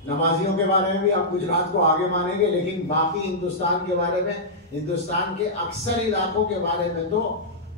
نمازیوں کے بارے میں بھی آپ گجرات کو آگے مانیں گے، لیکن باقی ہندوستان کے بارے میں، ہندوستان کے اکثر علاقوں کے بارے میں تو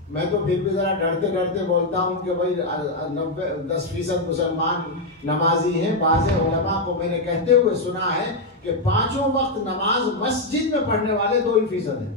میں تو پھر بھی ذرا ڈرتے بولتا ہوں کہ بھائی 10% مسلمان نمازی ہیں۔ بعض علماء کو میں نے کہتے ہوئے سنا ہے کہ 5 وقت نماز مسجد میں پڑھنے والے 2% ہیں۔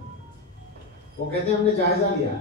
وہ کہتے ہیں ہم نے جائزہ لیا،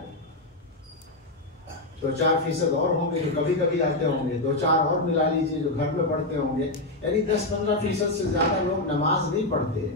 2-4% اور ہوں گے جو کبھی کبھی آتے ہوں گے، 2-4 اور ملا لیجیے جو گھر میں پڑھتے ہوں گے، یعنی 10-15% سے زیادہ لوگ نماز نہیں پڑھتے،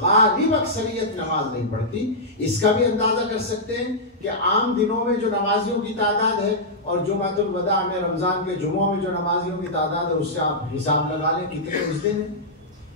غالب اکثریت نماز نہیں پڑھتی۔ اس کا بھی اندازہ کر سکتے ہیں کہ عام دنوں میں جو نمازیوں کی تعداد ہے اور جمعۃ الوداع میں رمضان کے جمعوں میں جو نمازیوں کی تعداد ہے اس سے آپ حساب لگا لیں کتنے اس دن ہیں۔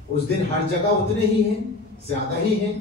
اس دن ہر جگہ اتنے ہی ہیں، زیادہ ہی ہیں۔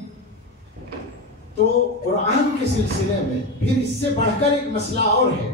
تو قرآن کے سلسلے میں پھر اس سے بڑھ کر ایک مسئلہ اور ہے،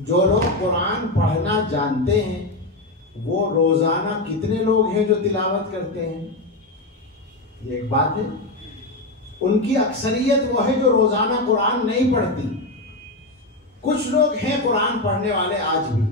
جو لوگ قرآن پڑھنا جانتے ہیں وہ روزانہ کتنے لوگ ہیں جو تلاوت کرتے ہیں؟ یہ ایک بات ہے۔ ان کی اکثریت وہ ہے جو روزانہ قرآن نہیں پڑھتی۔ کچھ لوگ ہیں قرآن پڑھنے والے آج بھی،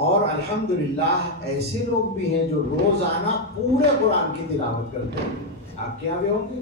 اور الحمدللہ ایسے لوگ بھی ہیں جو روزانہ پورے قرآن کی تلاوت کرتے ہیں۔ آپ کے یہاں بھی ہوں گے۔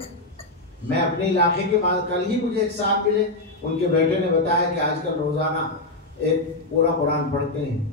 میں اپنے علاقے کے بعد کل ہی مجھے ایک صاحب ملے، ان کے بیٹے نے بتایا کہ آج کل روزانہ ایک پورا قرآن پڑھتے ہیں۔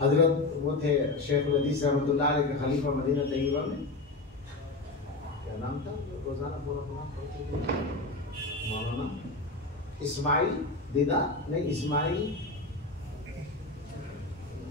حضرت وہ تھے شیخ الحدیث رحمۃ اللہ علیہ کے خلیفہ مدینہ طیبہ میں، کیا نام تھا روزانہ پورا قرآن پڑھتے تھے؟ مولانا اسماعیل دیدا، نہیں اسماعیل،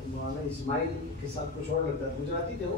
مولانا اسماعیل کے ساتھ کچھ اور لگتا ہے، گجراتی تھے وہ،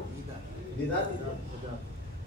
دیدا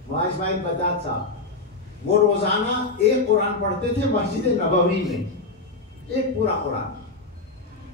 وہاں اسماعیل بدات صاحب، وہ روزانہ ایک قرآن پڑھتے تھے مسجد نبوی میں، ایک پورا قرآن۔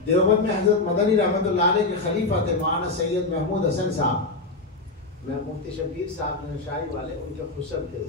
دیوبند میں حضرت مدنی رحمۃ اللہ علیہ کے خلیفہ تھے مولانا سید محمود حسن صاحب، میں مفتی شبیر صاحب نے شاعری والے ان کے خسر تھے،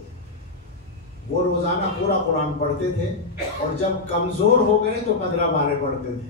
وہ روزانہ پورا قرآن پڑھتے تھے، اور جب کمزور ہو گئے تو 15 پارے پڑھتے تھے،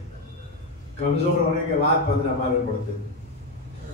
کمزور ہونے کے بعد 15 پارے پڑھتے تھے۔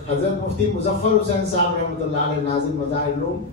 حضرت مفتی مظفر حسین صاحب رحمۃ اللہ علیہ ناظم مظاہر العلوم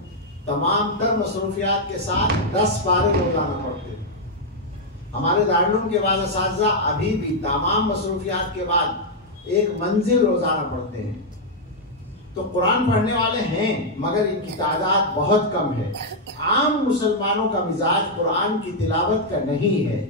تمام تر مصروفیات کے ساتھ 10 پارے روزانہ پڑھتے تھے۔ ہمارے دارالعلوم کے بعض اساتذہ ابھی بھی تمام مصروفیات کے بعد ایک منزل روزانہ پڑھتے ہیں۔ تو قرآن پڑھنے والے ہیں مگر ان کی تعداد بہت کم ہے۔ عام مسلمانوں کا مزاج قرآن کی تلاوت کا نہیں ہے۔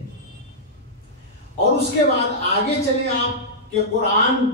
اور اس کے بعد آگے چلیں آپ کہ قرآن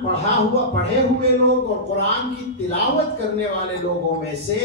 پڑھے ہوئے لوگ اور قرآن کی تلاوت کرنے والے لوگوں میں سے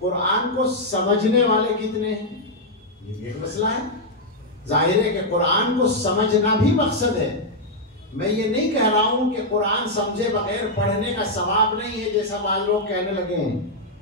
قرآن کو سمجھنے والے کتنے ہیں؟ یہ ایک مسئلہ ہے۔ ظاہر ہے کہ قرآن کو سمجھنا بھی مقصد ہے۔ میں یہ نہیں کہہ رہا ہوں کہ قرآن سمجھے بغیر پڑھنے کا ثواب نہیں ہے جیسا بعض لوگ کہنے لگے ہیں،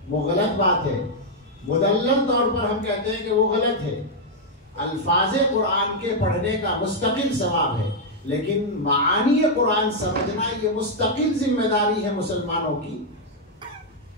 وہ غلط بات ہے۔ مدلل طور پر ہم کہتے ہیں کہ وہ غلط ہے۔ الفاظ قرآن کے پڑھنے کا مستقل ثواب ہے، لیکن معانی قرآن سمجھنا یہ مستقل ذمہ داری ہے مسلمانوں کی۔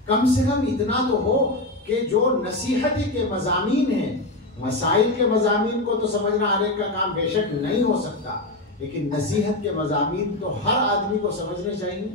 کم سے کم اتنا تو ہو کہ جو نصیحت کے مضامین ہیں، مسائل کے مضامین کو تو سمجھنا ہر ایک کا کام بے شک نہیں ہو سکتا، لیکن نصیحت کے مضامین تو ہر آدمی کو سمجھنے چاہیے۔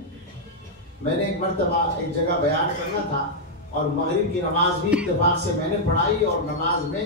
میں نے ایک مرتبہ ایک جگہ بیان کرنا تھا اور مغرب کی نماز بھی اتفاق سے میں نے پڑھائی، اور نماز میں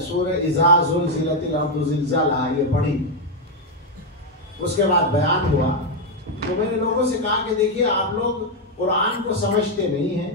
سورہ اذا زلزلت الارض زلزالها یہ پڑھی۔ اس کے بعد بیان ہوا تو میں نے لوگوں سے کہا کہ دیکھیے آپ لوگ قرآن کو سمجھتے نہیں ہیں،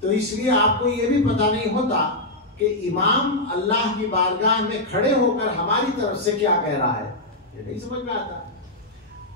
تو اس لیے آپ کو یہ بھی پتہ نہیں ہوتا کہ امام اللہ کی بارگاہ میں کھڑے ہو کر ہماری طرف سے کیا کہہ رہا ہے، یہ نہیں سمجھ میں آتا۔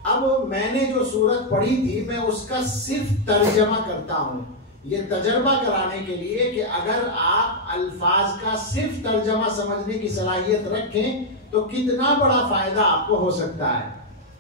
اب میں نے جو سورت پڑھی تھی میں اس کا صرف ترجمہ کرتا ہوں، یہ تجربہ کرانے کے لیے کہ اگر آپ الفاظ کا صرف ترجمہ سمجھنے کی صلاحیت رکھیں تو کتنا بڑا فائدہ آپ کو ہو سکتا ہے۔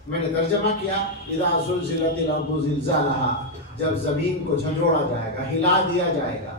میں نے ترجمہ کیا اذا زلزلت الارض زلزالها، جب زمین کو جھنجھوڑا جائے گا، ہلا دیا جائے گا،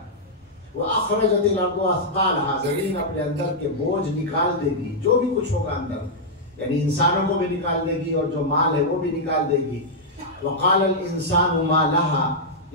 وَأَخْرَجَتِ الْأَرْضُ أَثْقَالَهَا، زمین اپنے اندر کے بوجھ نکال دے گی، جو بھی کچھ ہوگا اندر، یعنی انسانوں کو بھی نکال دے گی اور جو مال ہے وہ بھی نکال دے گی. وَقَالَ الْإِنسَانُ مَا لَهَا،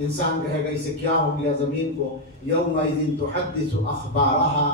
انسان کہے گا اسے کیا ہو گیا زمین کو. يَوْمَئِذٍ تُحَدِّثُ أَخْبَارَهَا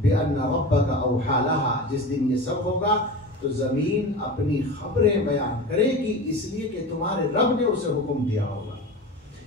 بِأَنَّ رَبَّكَ أَوْحَىٰ لَهَا، جس دن یہ سب ہوگا تو زمین اپنی خبریں بیان کرے گی، اس لیے کہ تمہارے رب نے اسے حکم دیا ہوگا.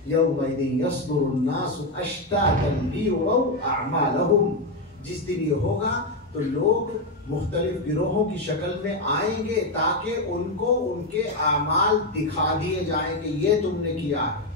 يَوْمَئِذٍ يَصْدُرُ النَّاسُ أَشْتَاتًا لِيُرَوْا أَعْمَالَهُمْ، جس دن یہ ہوگا تو لوگ مختلف گروہوں کی شکل میں آئیں گے تاکہ ان کو ان کے اعمال دکھا دیے جائیں کہ یہ تم نے کیا ہے.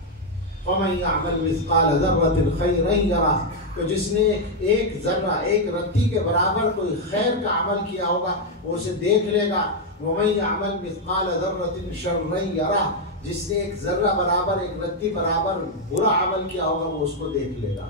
فَمَن يَعْمَلْ مِثْقَالَ ذَرَّةٍ خَيْرًا يَرَهُ، تو جس نے ایک ذرہ، ایک رتی کے برابر کوئی خیر کا عمل کیا ہوگا وہ اسے دیکھ لے گا. وَمَن يَعْمَلْ مِثْقَالَ ذَرَّةٍ شَرًّا يَرَهُ، جس نے ایک ذرہ برابر، ایک رتی برابر برا عمل کیا ہوگا وہ اس کو دیکھ لے گا.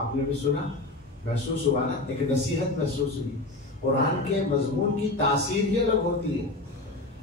آپ نے بھی سنا، محسوس ہوا نا، ایک نصیحت محسوس ہوئی. قرآن کے مضمون کی تاثیر ہی الگ ہوتی ہے.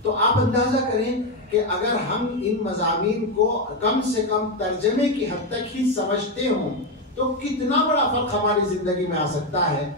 تو آپ اندازہ کریں کہ اگر ہم ان مضامین کو کم سے کم ترجمے کی حد تک ہی سمجھتے ہوں تو کتنا بڑا فرق ہماری زندگی میں آ سکتا ہے.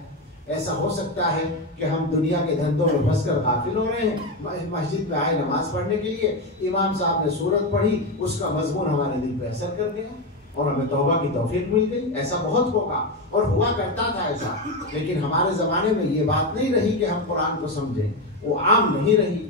ایسا ہو سکتا ہے کہ ہم دنیا کے دھندوں میں پھنس کر غافل ہو رہے ہیں، مسجد میں آئے نماز پڑھنے کے لیے، امام صاحب نے سورت پڑھی، اس کا مضمون ہمارے دل پہ اثر کر گیا اور ہمیں توبہ کی توفیق مل گئی. ایسا بہت ہوگا اور ہوا کرتا تھا ایسا، لیکن ہمارے زمانے میں یہ بات نہیں رہی کہ ہم قرآن کو سمجھیں، وہ عام نہیں رہی.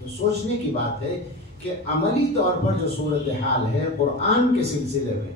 تو سوچنے کی بات ہے کہ عملی طور پر جو صورتحال ہے قرآن کے سلسلے میں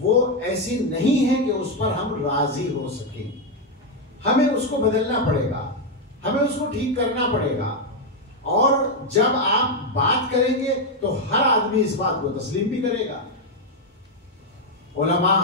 وہ ایسی نہیں ہے کہ اس پر ہم راضی ہو سکیں. ہمیں اس کو بدلنا پڑے گا، ہمیں اس کو ٹھیک کرنا پڑے گا. اور جب آپ بات کریں گے تو ہر آدمی اس بات کو تسلیم بھی کرے گا. علماء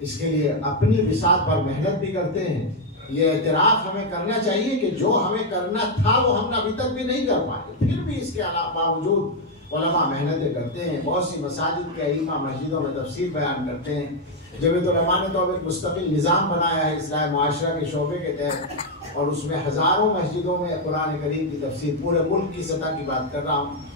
اس کے لیے اپنی بساط پر محنت بھی کرتے ہیں. یہ اعتراف ہمیں کرنا چاہیے کہ جو ہمیں کرنا تھا وہ ہم ابھی تک بھی نہیں کر پائے، پھر بھی اس کے باوجود علماء محنتیں کرتے ہیں. بہت سی مساجد کے ائمہ مسجدوں میں تفسیر بیان کرتے ہیں. جمعیت علماء نے تو اب ایک مستقل نظام بنایا ہے اصلاح معاشرہ کے شعبے کے تحت، اور اس میں ہزاروں مسجدوں میں قرآن کریم کی تفسیر، پورے ملک کی سطح کی بات کر رہا ہوں،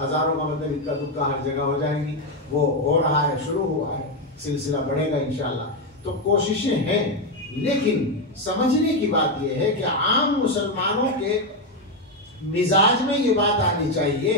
ہزاروں کا مطلب اکا دکا ہر جگہ ہو جائیں گی. وہ ہو رہا ہے، شروع ہوا ہے، سلسلہ بڑھے گا انشاءاللہ. تو کوششیں ہیں، لیکن سمجھنے کی بات یہ ہے کہ عام مسلمانوں کے مزاج میں یہ بات آنی چاہیے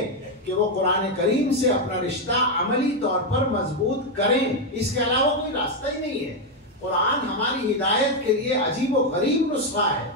کہ وہ قرآن کریم سے اپنا رشتہ عملی طور پر مضبوط کریں. اس کے علاوہ کوئی راستہ ہی نہیں ہے. قرآن ہماری ہدایت کے لیے عجیب و غریب نسخہ ہے.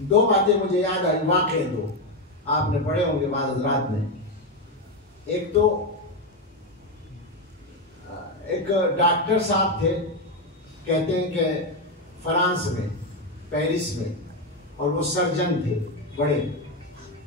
دو باتیں مجھے یاد آئی، واقعے دو آپ نے پڑھے ہوں گے بعض حضرات نے. ایک تو ایک ڈاکٹر صاحب تھے، کہتے ہیں کہ فرانس میں، پیرس میں، اور وہ سرجن تھے بڑے.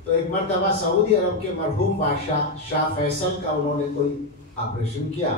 تو ایک مرتبہ سعودی عرب کے مرحوم بادشاہ شاہ فیصل کا انہوں نے کوئی آپریشن کیا،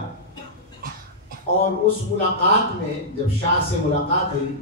اور اس ملاقات میں جب شاہ سے ملاقات ہوئی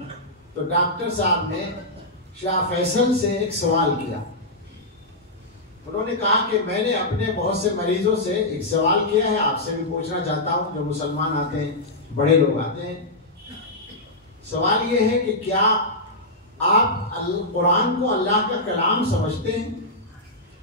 تو ڈاکٹر صاحب نے شاہ فیصل سے ایک سوال کیا. انہوں نے کہا کہ میں نے اپنے بہت سے مریضوں سے ایک سوال کیا ہے، آپ سے بھی پوچھنا چاہتا ہوں، جو مسلمان آتے ہیں، بڑے لوگ آتے ہیں. سوال یہ ہے کہ کیا آپ قرآن کو اللہ کا کلام سمجھتے ہیں؟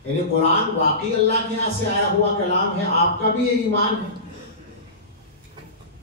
یعنی قرآن واقعی اللہ کے یہاں سے آیا ہوا کلام ہے، آپ کا بھی یہ ایمان ہے؟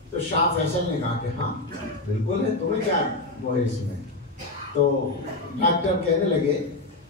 تو شاہ فیصل نے کہا کہ ہاں بالکل ہے، تمہیں کیا وہ ہے اس میں؟ تو ڈاکٹر کہنے لگے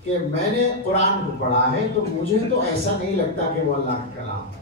کہ میں نے قرآن کو پڑھا ہے تو مجھے تو ایسا نہیں لگتا کہ وہ اللہ کا کلام ہے،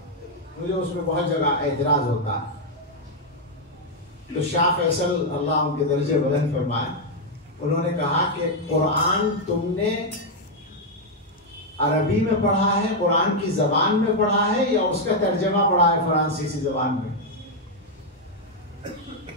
مجھے اس میں بہت جگہ اعتراض ہوتا ہے. تو شاہ فیصل اللہ ان کے درجے بلند فرمائے، انہوں نے کہا کہ قرآن تم نے عربی میں پڑھا ہے، قرآن کی زبان میں پڑھا ہے، یا اس کا ترجمہ پڑھا ہے فرانسیسی زبان میں؟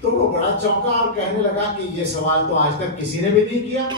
تو وہ بڑا چونکا اور کہنے لگا کہ یہ سوال تو آج تک کسی نے بھی نہیں کیا.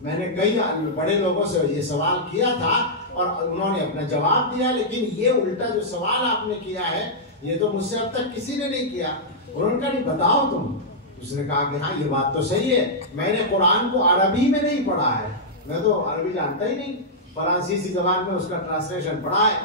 میں نے کئی بڑے لوگوں سے یہ سوال کیا تھا اور انہوں نے اپنا جواب دیا، لیکن یہ الٹا جو سوال آپ نے کیا ہے یہ تو مجھ سے اب تک کسی نے نہیں کیا. انہوں نے کہا نہیں بتاؤ تم. اس نے کہا کہ ہاں یہ بات تو صحیح ہے، میں نے قرآن کو عربی میں نہیں پڑھا ہے، میں تو عربی جانتا ہی نہیں، فرانسیسی زبان میں اس کا ٹرانسلیشن پڑھا ہے.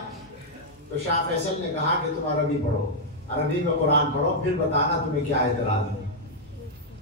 تو شاہ فیصل نے کہا کہ تم عربی پڑھو، عربی میں قرآن پڑھو، پھر بتانا تمہیں کیا اعتراض ہے.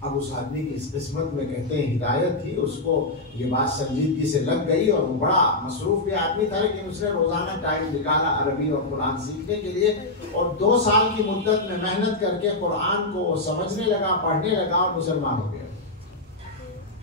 اب اس آدمی کی اس قسمت میں کہتے ہیں ہدایت تھی، اس کو یہ بات سنجیدگی سے لگ گئی، اور وہ بڑا مصروف بھی آدمی تھا، لیکن اس نے روزانہ ٹائم نکالا عربی اور قرآن سیکھنے کے لیے، اور 2 سال کی مدت میں محنت کر کے قرآن کو سمجھنے لگا، پڑھنے لگا اور مسلمان ہو گیا۔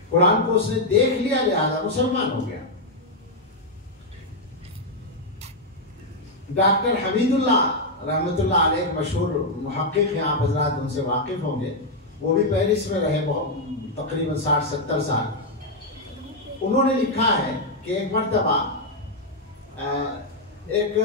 قرآن کو اس نے دیکھ لیا، لہذا مسلمان ہو گیا۔ ڈاکٹر حمید اللہ رحمۃ اللہ علیہ مشہور محقق ہیں، آپ حضرات ان سے واقف ہوں گے، وہ بھی پیرس میں رہے تقریباً 60-70 سال۔ انہوں نے لکھا ہے کہ ایک مرتبہ ایک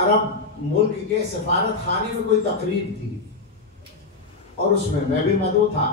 عرب ملک کے سفارت خانے میں کوئی تقریب تھی، اور اس میں بھی مدعو تھا۔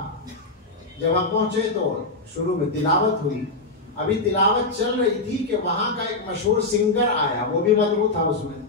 جب ہم پہنچے تو شروع میں تلاوت ہوئی، ابھی تلاوت چل رہی تھی کہ وہاں کا ایک مشہور سنگر آیا، وہ بھی مدعو تھا، اس میں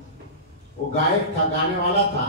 وہ گائک تھا، گانے والا تھا۔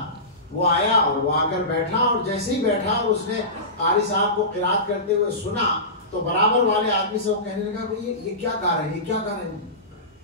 وہ آیا اور وہ آ کر بیٹھا، اور جیسے ہی بیٹھا اور اس نے قاری صاحب کو قرات کرتے ہوئے سنا تو برابر والے آدمی سے وہ کہنے لگا کہ یہ کیا گا رہے ہیں، یہ کیا گا رہے ہیں؟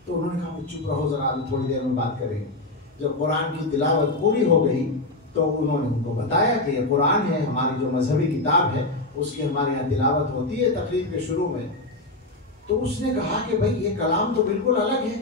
تو انہوں نے کہا کہ چپ رہو ذرا، ابھی تھوڑی دیر میں بات کریں گے۔ جب قرآن کی تلاوت پوری ہو گئی تو انہوں نے ان کو بتایا کہ یہ قرآن ہے، ہماری جو مذہبی کتاب ہے اس کی ہمارے یہاں تلاوت ہوتی ہے تقریب کے شروع میں۔ تو اس نے کہا کہ بھائی یہ کلام تو بالکل الگ ہے،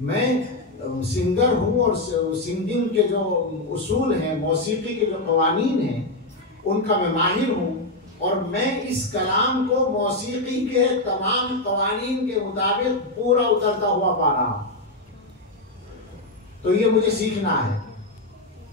میں سنگر ہوں اور سنگنگ کے جو اصول ہیں، موسیقی کے جو قوانین ہیں ان کا میں ماہر ہوں، اور میں اس کلام کو موسیقی کے تمام قوانین کے مطابق پورا اترتا ہوا پا رہا ہوں، تو یہ مجھے سیکھنا ہے۔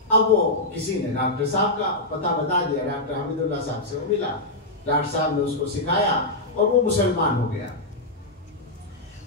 اب وہ کسی نے ڈاکٹر صاحب کا پتہ بتا دیا، ڈاکٹر حمید اللہ صاحب سے وہ ملا، ڈاکٹر صاحب نے اس کو سکھایا اور وہ مسلمان ہو گیا۔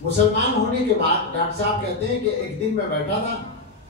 مسلمان ہونے کے بعد ڈاکٹر صاحب کہتے ہیں کہ ایک دن میں بیٹھا تھا،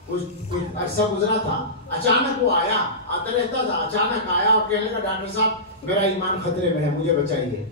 کچھ عرصہ گزرا تھا، اچانک وہ آیا، آتا رہتا تھا، اچانک آیا اور کہنے لگا ڈاکٹر صاحب میرا ایمان خطرے میں ہے، مجھے بچائیے۔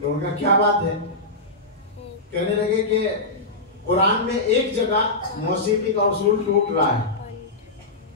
تو ان کا کیا بات ہے؟ کہنے لگے کہ قرآن میں ایک جگہ موسیقی کا اصول ٹوٹ رہا ہے،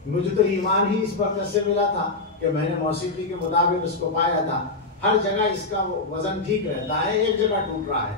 مجھے تو ایمان ہی اس برکت سے ملا تھا کہ میں نے موسیقی کے مطابق اس کو پایا تھا، ہر جگہ اس کا وزن ٹھیک رہتا ہے، ایک جگہ ٹوٹ رہا ہے۔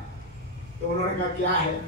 تو انہوں نے کہا کیا ہے؟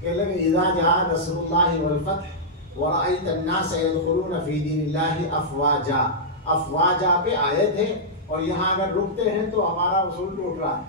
کہنے لگے اذا جاء نصر اللہ والفتح ورأيت الناس يدخلون في دين الله افواجا، افواجا پہ آیت ہے، اور یہاں اگر رکتے ہیں تو ہمارا اصول ٹوٹ رہا ہے۔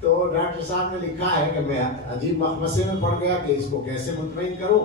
تو ڈاکٹر صاحب نے لکھا ہے کہ میں عجیب مخمصے میں پڑ گیا کہ اس کو کیسے مطمئن کروں۔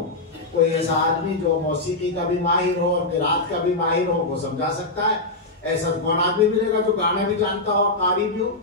کوئی ایسا آدمی جو موسیقی کا بھی ماہر ہو اور قرات کا بھی ماہر ہو وہ سمجھا سکتا ہے، ایسا کون آدمی ملے گا جو گانا بھی جانتا ہو اور قاری بھی ہو،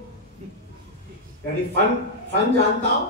یعنی فن جانتا ہو۔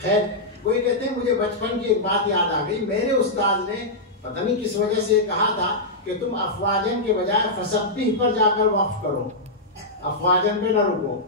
خیر کوئی کہتے ہیں مجھے بچپن کی ایک بات یاد آ گئی، میرے استاد نے پتہ نہیں کس وجہ سے کہا تھا کہ تم افواجن کے بجائے فسبح پر جا کر وقف کرو، افواجن پہ نہ رکو۔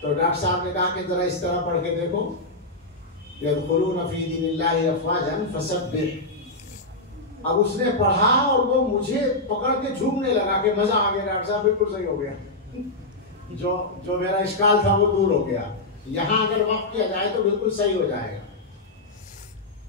تو ڈاکٹر صاحب نے کہا کہ ذرا اس طرح پڑھ کے دیکھو، یدخلون فی دین اللہ افواجا فسبح۔ اب اس نے پڑھا اور وہ مجھے پکڑ کے جھومنے لگا کہ مزہ آ گیا، ڈاکٹر صاحب بالکل صحیح ہو گیا، جو میرا اشکال تھا وہ دور ہو گیا، یہاں اگر وقف کیا جائے تو بالکل صحیح ہو جائے گا۔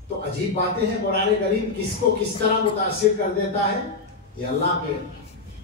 تو عجیب باتیں ہیں، قرآن کریم کس کو کس طرح متاثر کر دیتا ہے، یہ اللہ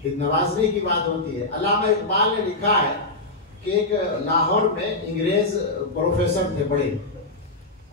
کے نوازنے کی بات ہوتی ہے۔ علامہ اقبال نے لکھا ہے کہ ایک لاہور میں انگریز پروفیسر تھے، بڑے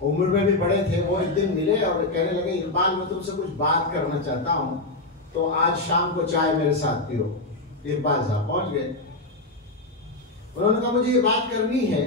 عمر میں بھی بڑے تھے، وہ ایک دن ملے اور کہنے لگے اقبال میں تم سے کچھ بات کرنا چاہتا ہوں، تو آج شام کو چائے میرے ساتھ پیو۔ اقبال صاحب پہنچ گئے، انہوں نے کہا مجھے یہ بات کرنی ہے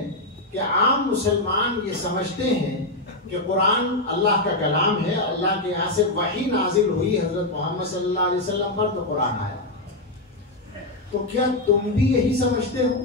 کہ عام مسلمان یہ سمجھتے ہیں کہ قرآن اللہ کا کلام ہے، اللہ کے یہاں سے وحی نازل ہوئی حضرت محمد صلی اللہ علیہ وسلم پر تو قرآن آیا، تو کیا تم بھی یہی سمجھتے ہو؟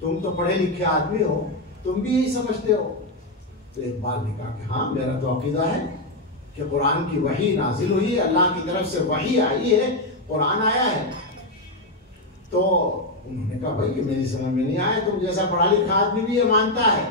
تم تو پڑھے لکھے آدمی ہو، تم بھی یہی سمجھتے ہو؟ تو اقبال نے کہا کہ ہاں میرا تو عقیدہ ہے کہ قرآن کی وحی نازل ہوئی ہے، اللہ کی طرف سے وحی آئی ہے، قرآن آیا ہے۔ تو انہوں نے کہا بھائی کہ میری سمجھ میں نہیں آیا، تم جیسا پڑھا لکھا آدمی بھی یہ مانتا ہے۔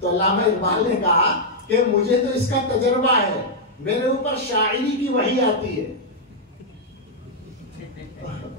تو علامہ اقبال نے کہا کہ مجھے تو اس کا تجربہ ہے، میرے اوپر شاعری کی وحی آتی ہے۔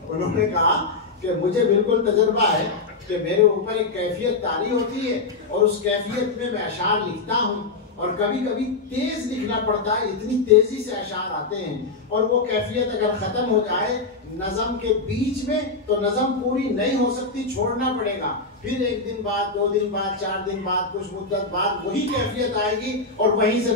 انہوں نے کہا کہ مجھے بالکل تجربہ ہے کہ میرے اوپر ایک کیفیت طاری ہوتی ہے اور اس کیفیت میں اشعار لکھتا ہوں، اور کبھی کبھی تیز لکھنا پڑتا ہے، اتنی تیزی سے اشعار آتے ہیں، اور وہ کیفیت اگر ختم ہو جائے نظم کے بیچ میں تو نظم پوری نہیں ہو سکتی، چھوڑنا پڑے گا، پھر ایک دن بعد، 2 دن بعد، 4 دن بعد، کچھ مدت بعد وہی کیفیت آئے گی اور وہیں سے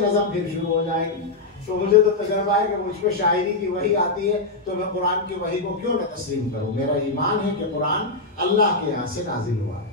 نظم پھر شروع ہو جائے گی۔ تو مجھے تو تجربہ ہے کہ مجھ پہ شاعری کی وحی آتی ہے تو میں قرآن کی وحی کو کیوں نہ تسلیم کروں. میرا ایمان ہے کہ قرآن اللہ کے یہاں سے نازل ہوا ہے.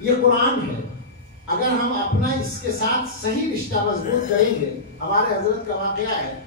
یہ قرآن ہے. اگر ہم اپنا اس کے ساتھ صحیح رشتہ مضبوط کریں گے. ہمارے حضرت کا واقعہ ہے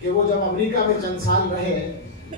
کہ وہ جب امریکہ میں چند سال رہے,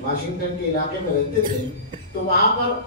واشنگٹن کے علاقے میں رہتے تھے, تو وہاں پر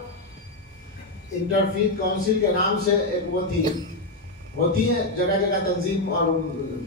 انٹرفیتھ کونسل کے نام سے ایک وہ ہوتی ہے جگہ جگہ تنظیم اور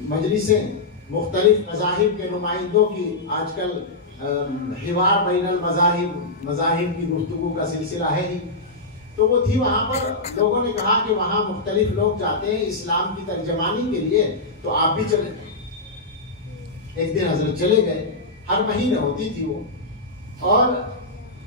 مجلسیں, مختلف مذاہب کے نمائندوں کی آج کل حوار بین مذاہب کی گفتگو کا سلسلہ ہے ہی. تو وہ تھی وہاں پر. لوگوں نے کہا کہ وہاں مختلف لوگ جاتے ہیں اسلام کی ترجمانی کے لیے, تو آپ بھی چلیں. ایک دن حضرت چلے گئے. ہر مہینے ہوتی تھی وہ, اور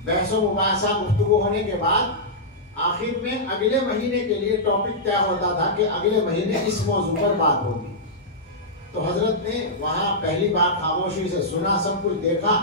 بحث و مباحثہ گفتگو ہونے کے بعد آخر میں اگلے مہینے کے لیے ٹاپک طے ہوتا تھا کہ اگلے مہینے اس موضوع پر بات ہوگی. تو حضرت نے وہاں پہلی بار خاموشی سے سنا, سب کچھ دیکھا,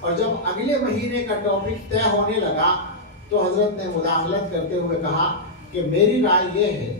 اور جب اگلے مہینے کا ٹاپک طے ہونے لگا تو حضرت نے مداخلت کرتے ہوئے کہا کہ میری رائے یہ ہے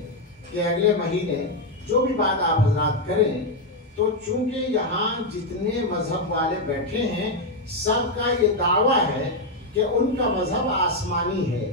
کہ اگلے مہینے جو بھی بات آپ حضرات کریں, تو چونکہ یہاں جتنے مذہب والے بیٹھے ہیں سب کا یہ دعویٰ ہے کہ ان کا مذہب آسمانی ہے,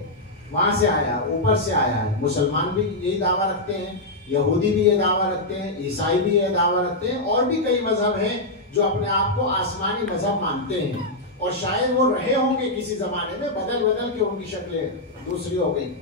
وہاں سے آیا, اوپر سے آیا ہے. مسلمان بھی یہی دعویٰ رکھتے ہیں, یہودی بھی یہ دعویٰ رکھتے ہیں, عیسائی بھی یہ دعویٰ رکھتے ہیں, اور بھی کئی مذہب ہیں جو اپنے آپ کو آسمانی مذہب مانتے ہیں. اور شاید وہ رہے ہوں گے کسی زمانے میں, بدل کے ان کی شکلیں دوسری ہو گئی.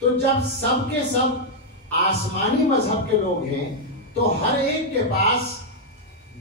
تو جب سب کے سب آسمانی مذہب کے لوگ ہیں تو ہر ایک کے پاس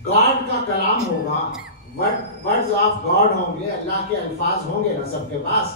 گاڈ کا کلام ہوگا, ورڈز آف گاڈ ہوں گے, اللہ کے الفاظ ہوں گے نا سب کے پاس.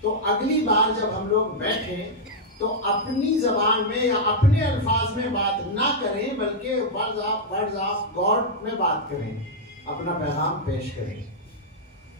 تو اگلی بار جب ہم لوگ بیٹھیں تو اپنی زبان میں یا اپنے الفاظ میں بات نہ کریں, بلکہ ورڈز آف گاڈ میں بات کریں, اپنا پیغام پیش کریں.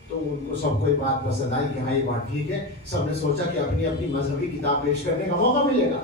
تو ان کو سب کو یہ بات پسند آئی کہ ہاں یہ بات ٹھیک ہے. سب نے سوچا کہ اپنی اپنی مذہبی کتاب پیش کرنے کا موقع ملے گا.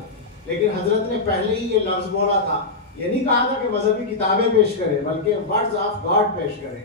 لیکن حضرت نے پہلے ہی یہ لفظ بولا تھا, یہ نہیں کہا تھا کہ مذہبی کتابیں پیش کریں, بلکہ ورڈز آف گاڈ پیش کریں,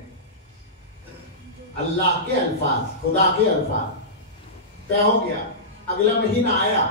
اللہ کے الفاظ, خدا کے الفاظ. طے ہو گیا. اگلا مہینہ آیا,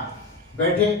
بیٹھے,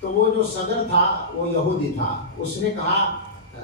تو وہ جو صدر تھا وہ یہودی تھا. اس نے کہا,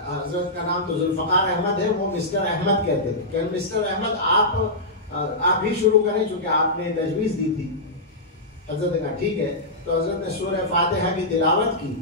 حضرت کا نام تو ذوالفقار احمد ہے, وہ مسٹر احمد کہتے تھے, کہ مسٹر احمد آپ ہی شروع کریں چونکہ آپ نے تجویز دی تھی. حضرت نے کہا ٹھیک ہے. تو حضرت نے سورہ فاتحہ کی تلاوت کی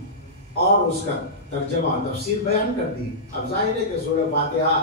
اور اس کا ترجمہ اور تفسیر بیان کر دی. اب ظاہر ہے کہ سورہ فاتحہ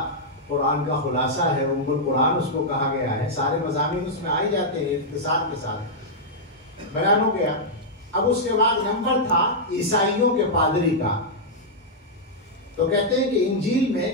قرآن کا خلاصہ ہے, ام القرآن اس کو کہا گیا ہے, سارے مضامین اس میں آئے جاتے ہیں, اختصار کے ساتھ بیان ہو گیا. اب اس کے بعد نمبر تھا عیسائیوں کے پادری کا. تو کہتے ہیں کہ انجیل میں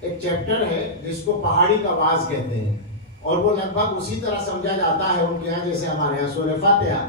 ایک چیپٹر ہے جس کو پہاڑی کا واز کہتے ہیں, اور وہ لگ بھگ اسی طرح سمجھا جاتا ہے ان کے یہاں جیسے ہمارے یہاں سورہ فاتحہ.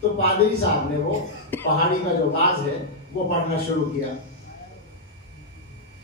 تو پادری صاحب نے وہ پہاڑی کا جو واز ہے وہ پڑھنا شروع کیا.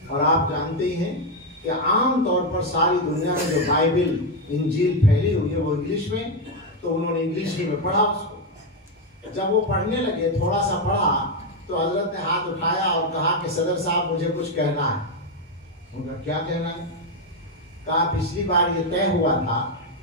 اور آپ جانتے ہی ہیں کہ عام طور پر ساری دنیا میں جو بائبل انجیل پھیلی ہوئی ہے وہ انگلش میں, تو انہوں نے انگلش ہی میں پڑھا اس کو. جب وہ پڑھنے لگے, تھوڑا سا پڑھا, تو حضرت نے ہاتھ اٹھایا اور کہا کہ صدر صاحب مجھے کچھ کہنا ہے. ان کا کیا کہنا ہے؟ کہا پچھلی بار یہ طے ہوا تھا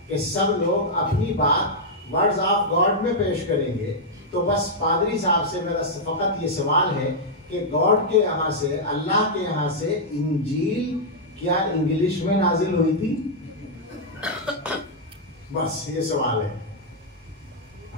کہ سب لوگ اپنی بات ورڈز آف گاڈ میں پیش کریں گے, تو بس پادری صاحب سے میرا فقط یہ سوال ہے کہ گاڈ کے یہاں سے, اللہ کے یہاں سے انجیل کیا انگلش میں نازل ہوئی تھی؟ بس یہ سوال ہے.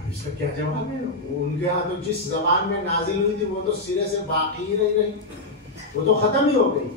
اس کا کیا جواب ہے؟ ان کے ہاں تو جس زبان میں نازل ہوئی تھی وہ تو سرے سے باقی ہی نہیں رہی, وہ تو ختم ہی ہو گئی.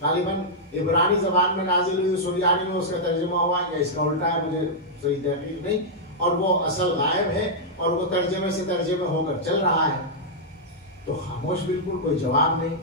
غالباً عبرانی زبان میں نازل ہوئی, سریانی میں اس کا ترجمہ ہوا, یا اس کا الٹا ہے, مجھے صحیح تحقیق نہیں, اور وہ اصل غائب ہے اور وہ ترجمے سے ترجمے ہو کر چل رہا ہے. تو خاموش, بالکل کوئی جواب نہیں.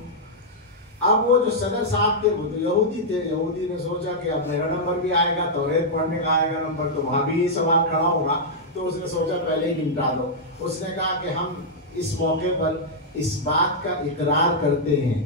اب وہ جو صدر صاحب تھے وہ تو یہودی تھے. یہودی نے سوچا کہ اب میرا نمبر بھی آئے گا, توریت پڑھنے کا آئے گا نمبر, تو وہاں بھی یہ سوال کھڑا ہوگا. تو اس نے سوچا پہلے ہی نمٹا دو. اس نے کہا کہ ہم اس موقع پر اس بات کا اقرار کرتے ہیں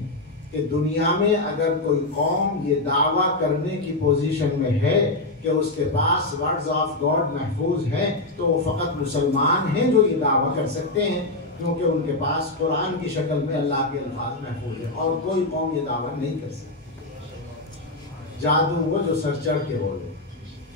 کہ دنیا میں اگر کوئی قوم یہ دعویٰ کرنے کی پوزیشن میں ہے کہ اس کے پاس ورڈز آف گاڈ محفوظ ہیں, تو وہ فقط مسلمان ہیں جو یہ دعویٰ کر سکتے ہیں, کیونکہ ان کے پاس قرآن کی شکل میں اللہ کے الفاظ محفوظ ہیں, اور کوئی قوم یہ دعویٰ نہیں کر سکتی. جادو وہ جو سر چڑھ کے بولے,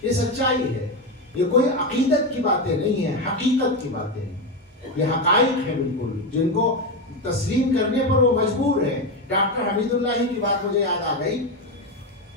یہ سچائی ہے. یہ کوئی عقیدت کی باتیں نہیں ہیں, حقیقت کی باتیں ہیں. یہ حقائق ہیں بالکل, جن کو تسلیم کرنے پر وہ مجبور ہے. ڈاکٹر حمید اللہ ہی کی بات مجھے یاد آ گئی.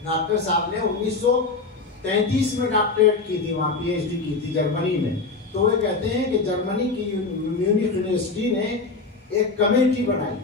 ڈاکٹر صاحب نے 1933 میں ڈاکٹریٹ کی تھی, وہاں پی ایچ ڈی کی تھی جرمنی میں. تو وہ کہتے ہیں کہ جرمنی کی میونخ یونیورسٹی نے ایک کمیٹی بنائی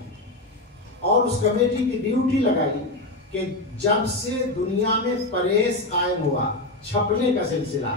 اور اس کمیٹی کی ڈیوٹی لگائی کہ جب سے دنیا میں پرہیز قائم ہوا, چھپنے کا سلسلہ,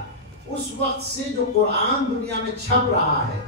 اس وقت سے جو قرآن دنیا میں چھپ رہا ہے,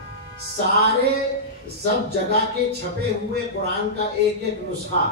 سب جگہ کے چھپے ہوئے قرآن کا ایک ایک نسخہ,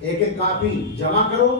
ایک ایک کاپی جمع کرو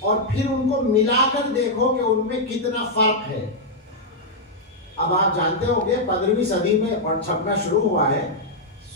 اور پھر ان کو ملا کر دیکھو کہ ان میں کتنا فرق ہے. اب آپ جانتے ہوں گے 15ویں صدی میں چھپنا شروع ہوا ہے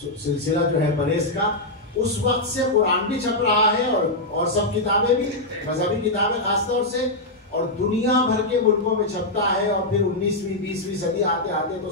سلسلہ جو ہے پرہیز کا. اس وقت سے قرآن بھی چھپ رہا ہے اور سب کتابیں بھی, مذہبی کتابیں خاص طور سے, اور دنیا بھر کے ملکوں میں چھپتا ہے. اور پھر 19ویں 20ویں صدی آتے آتے تو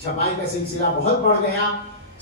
چھپائی کا سلسلہ بہت بڑھ گیا.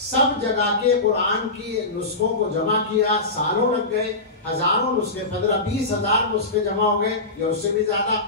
سب جگہ کے قرآن کی نسخوں کو جمع کیا, سالوں لگ گئے, ہزاروں نسخے, 15-20 ہزار نسخے جمع ہو گئے یا اس سے بھی زیادہ.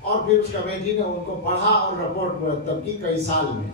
اور پھر اس کمیٹی نے ان کو پڑھا اور رپورٹ مرتب کی کئی سال میں.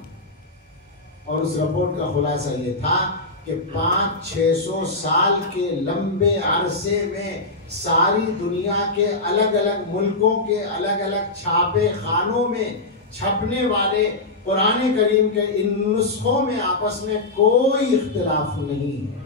اور اس رپورٹ کا خلاصہ یہ تھا کہ 500-600 سال کے لمبے عرصے میں ساری دنیا کے الگ الگ ملکوں کے الگ الگ چھاپے خانوں میں چھپنے والے قرآن کریم کے ان نسخوں میں آپس میں کوئی اختلاف نہیں ہے,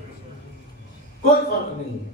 کوئی فرق نہیں ہے.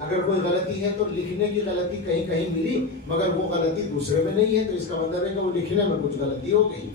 اگر کوئی غلطی ہے تو لکھنے کی غلطی کہیں کہیں ملی, مگر وہ غلطی دوسرے میں نہیں ہے, تو اس کا مطلب ہے کہ وہ لکھنے میں کچھ غلطی ہو گئی.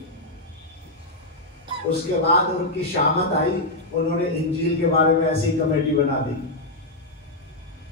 اس کے بعد ان کی شامت آئی, انہوں نے انجیل کے بارے میں ایسی کمیٹی بنا دی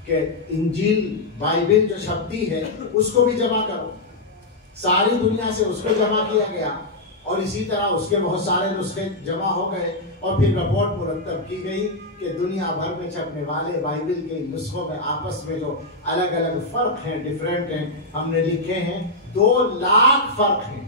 کہ انجیل بائبل جو چھپتی ہے اس کو بھی جمع کرو. ساری دنیا سے اس کو جمع کیا گیا اور اسی طرح اس کے بہت سارے نسخے جمع ہو گئے. اور پھر رپورٹ مرتب کی گئی کہ دنیا بھر میں چھپنے والے بائبل کے نسخوں میں آپس میں جو الگ الگ فرق ہیں, ڈیفرنٹ ہیں, ہم نے لکھے ہیں 2 لاکھ فرق ہیں.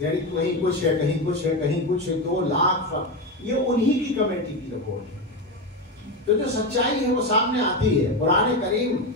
یعنی کہیں کچھ ہے, کہیں کچھ ہے, کہیں کچھ ہے, 2 لاکھ فرق. یہ انہی کی کمیٹی کی رپورٹ ہے. تو جو سچائی ہے وہ سامنے آتی ہے. قرآن کریم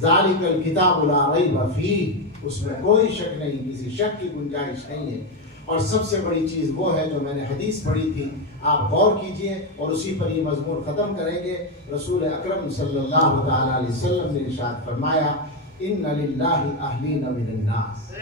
ذالک الکتاب لا ریب فیہ, اس میں کوئی شک نہیں, کسی شک کی گنجائش نہیں ہے. اور سب سے بڑی چیز وہ ہے جو میں نے حدیث پڑھی تھی, آپ غور کیجئے اور اسی پر یہ مضمون ختم کریں گے. رسول اکرم صلی اللہ تعالی علیہ وسلم نے ارشاد فرمایا, ان للہ اہلین من الناس,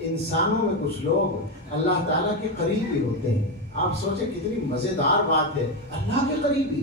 انسانوں میں کچھ لوگ اللہ تعالیٰ کے قریبی ہوتے ہیں. آپ سوچیں کتنی مزیدار بات ہے, اللہ کے قریبی.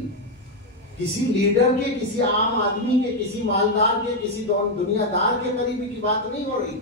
کسی لیڈر کے, کسی عام آدمی کے, کسی مالدار کے, کسی دنیا دار کے قریبی کی بات نہیں ہو رہی,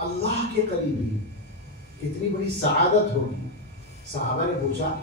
اللہ کے قریبی. کتنی بڑی سعادت ہوگی. صحابہ نے پوچھا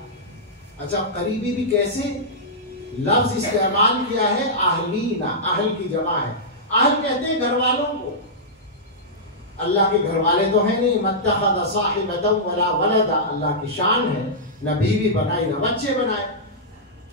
اچھا قریبی بھی کیسے؟ لفظ استعمال کیا ہے اہلینا, اہل کی جمع ہے. اہل کہتے ہیں گھر والوں کو. اللہ کے گھر والے تو ہیں نہیں. متخذ صاحبۃ ولا ولدا, اللہ کی شان ہے, نہ بیوی بنائی نہ بچے بنائے.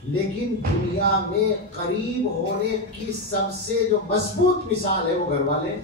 لیکن دنیا میں قریب ہونے کی سب سے جو مضبوط مثال ہے وہ گھر والے.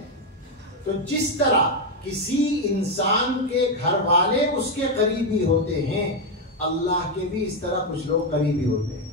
تو جس طرح کسی انسان کے گھر والے اس کے قریبی ہوتے ہیں, اللہ کے بھی اس طرح کچھ لوگ قریبی ہوتے ہیں.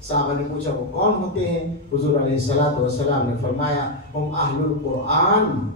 صحابہ نے پوچھا وہ کون ہوتے ہیں؟ حضور علیہ الصلوۃ والسلام نے فرمایا ہم اہل القرآن,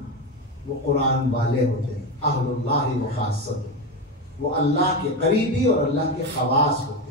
وہ قرآن والے ہوتے ہیں. اہل اللہ و خاصت, وہ اللہ کے قریبی اور اللہ کے خواص ہوتے ہیں.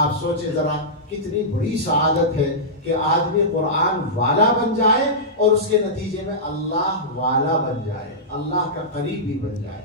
آپ سوچیں ذرا کتنی بڑی سعادت ہے کہ آدمی قرآن والا بن جائے اور اس کے نتیجے میں اللہ والا بن جائے, اللہ کا قریبی بن جائے.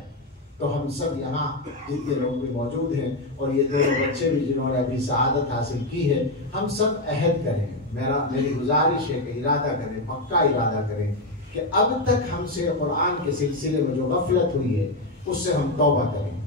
تو ہم سب یہاں جتنے لوگ بھی موجود ہیں اور یہ دونوں بچے بھی جنہوں نے ابھی سعادت حاصل کی ہے, ہم سب عہد کریں, میری گزارش ہے کہ ارادہ کریں, پکا ارادہ کریں کہ اب تک ہم سے قرآن کے سلسلے میں جو غفلت ہوئی ہے اس سے ہم توبہ کریں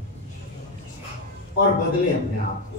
اور بدلیں اپنے آپ کو.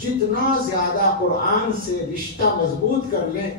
جتنا زیادہ قرآن سے رشتہ مضبوط کر لیں,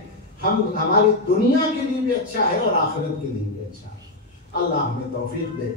ہماری دنیا کے لیے بھی اچھا ہے اور آخرت کے لیے بھی اچھا ہے. اللہ ہمیں توفیق دے.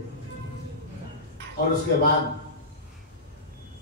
اور اس کے بعد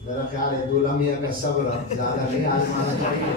میرا خیال ہے دولہا میاں کا صبر زیادہ نہیں آزمانا چاہیے.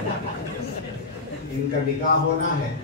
ان کا نکاح ہونا ہے.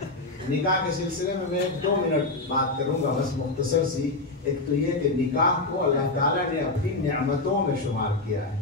نکاح کے سلسلے میں میں 2 منٹ بات کروں گا بس مختصر سی. ایک تو یہ کہ نکاح کو اللہ تعالیٰ نے اپنی نعمتوں میں شمار کیا ہے.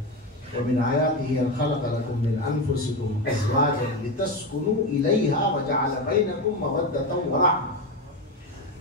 وَمِنْ آيَاتِهِ أَنْ خَلَقَ لَكُم مِّنْ أَنفُسِكُمْ أَزْوَاجًا لِتَسْكُنُوا إِلَيْهَا وَجَعَلَ بَيْنَكُم مَّوَدَّةً وَرَحْمَةً.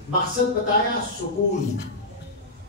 مقصد بتایا سکون,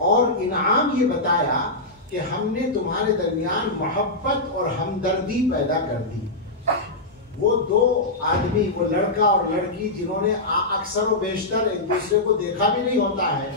اور انعام یہ بتایا کہ ہم نے تمہارے درمیان محبت اور ہمدردی پیدا کر دی. وہ دو آدمی، وہ لڑکا اور لڑکی، جنہوں نے اکثر و بیشتر ایک دوسرے کو دیکھا بھی نہیں ہوتا ہے،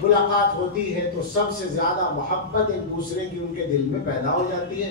ملاقات ہوتی ہے تو سب سے زیادہ محبت ایک دوسرے کی ان کے دل میں پیدا ہو جاتی ہے.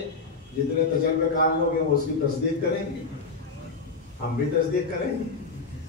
جتنے تجربے کار لوگ ہیں وہ اس کی تصدیق کریں گے، ہم بھی تصدیق کریں گے.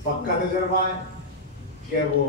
پکا تجربہ ہے کہ وہ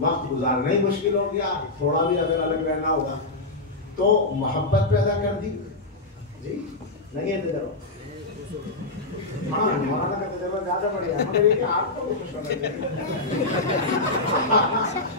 وقت گزارنا ہی مشکل ہو گیا، تھوڑا بھی اگر الگ رہنا ہوگا تو محبت پیدا کر دی. جی نہیں ہے تجربہ؟ ہاں مولانا کا تجربہ زیادہ بڑھیا ہے، مگر یہ کہ آپ کو خوش ہونا چاہیے،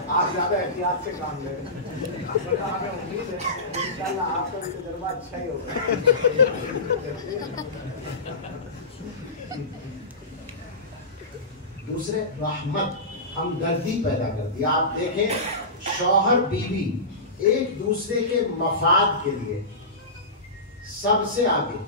آپ زیادہ احتیاط سے کام لیں. ہمیں امید ہے انشاءاللہ آپ کا بھی تجربہ اچھا ہی ہوگا. دوسرے رحمت، ہمدردی پیدا کر دی. آپ دیکھیں شوہر بیوی ایک دوسرے کے مفاد کے لیے سب سے آگے.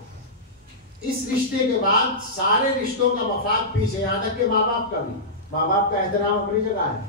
اس رشتے کے بعد سارے رشتوں کا مفاد پیچھے، یہاں تک کہ ماں باپ کا بھی. ماں باپ کا احترام اپنی جگہ ہے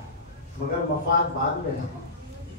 مگر مفاد بعد میں ہے.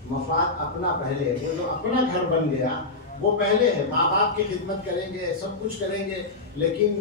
مفاد اپنا پہلے ہے. جو اپنا گھر بن گیا وہ پہلے ہے. ماں باپ کی خدمت کریں گے، سب کچھ کریں گے، لیکن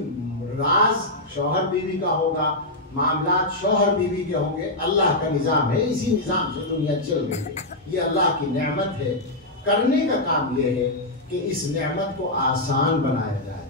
راز شوہر بیوی کا ہوگا، معاملات شوہر بیوی کے ہوں گے. اللہ کا نظام ہے، اسی نظام سے دنیا چل رہی ہے. یہ اللہ کی نعمت ہے. کرنے کا کام یہ ہے کہ اس نعمت کو آسان بنایا جائے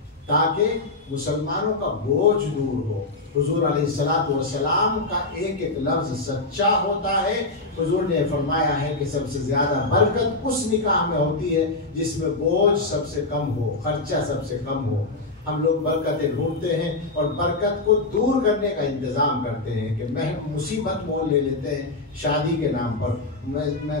تاکہ مسلمانوں کا بوجھ دور ہو. حضور علیہ السلام کا ایک ایک لفظ سچا ہوتا ہے. حضور نے فرمایا ہے کہ سب سے زیادہ برکت اس نکاح میں ہوتی ہے جس میں بوجھ سب سے کم ہو، خرچہ سب سے کم ہو. ہم لوگ برکتیں ڈھونڈتے ہیں اور برکت کو دور کرنے کا انتظام کرتے ہیں کہ میں مصیبت مول لے لیتے ہیں شادی کے نام پر. میں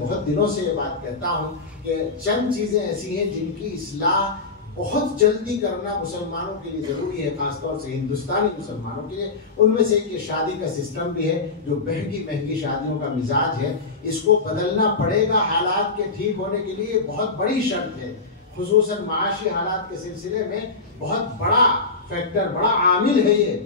بہت دنوں سے یہ بات کہتا ہوں کہ چند چیزیں ایسی ہیں جن کی اصلاح بہت جلدی کرنا مسلمانوں کے لیے ضروری ہے، خاص طور سے ہندوستانی مسلمانوں کے لیے. ان میں سے ایک یہ شادی کا سسٹم بھی ہے جو مہنگی شادیوں کا مزاج ہے. اس کو بدلنا پڑے گا. حالات کے ٹھیک ہونے کے لیے بہت بڑی شرط ہے. خصوصاً معاشی حالات کے سلسلے میں بہت بڑا فیکٹر، بڑا عامل ہے. یہ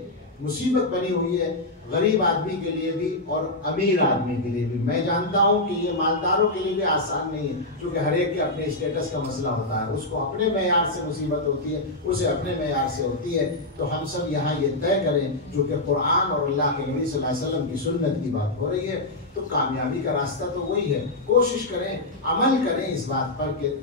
مصیبت بنی ہوئی ہے غریب آدمی کے لیے بھی اور امیر آدمی کے لیے بھی. میں جانتا ہوں کہ یہ مالداروں کے لیے بھی آسان نہیں ہے کیونکہ ہر ایک کے اپنے اسٹیٹس کا مسئلہ ہوتا ہے. اس کو اپنے معیار سے مصیبت ہوتی ہے، اسے اپنے معیار سے ہوتی ہے. تو ہم سب یہاں یہ طے کریں جو کہ قرآن اور اللہ کے نبی صلی اللہ علیہ وسلم کی سنت کی بات ہو رہی ہے تو کامیابی کا راستہ تو وہی ہے. کوشش کریں، عمل کریں اس بات پر کہ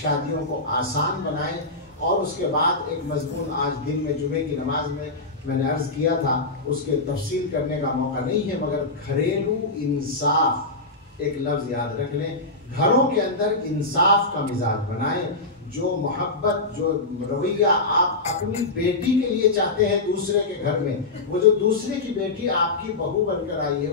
شادیوں کو آسان بنائیں. اور اس کے بعد ایک مضمون آج دن میں جمعے کی نماز میں نے عرض کیا تھا، اس کے تفصیل کرنے کا موقع نہیں ہے مگر گھریلو انصاف ایک لفظ یاد رکھ لیں. گھروں کے اندر انصاف کا مزاج بنائیں. جو محبت، جو رویہ آپ اپنی بیٹی کے لیے چاہتے ہیں دوسرے کے گھر میں، وہ جو دوسرے کی بیٹی آپ کی بہو بن کر آئی ہے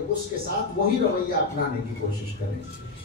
اس کے ساتھ وہی رویہ اپنانے کی کوشش کریں.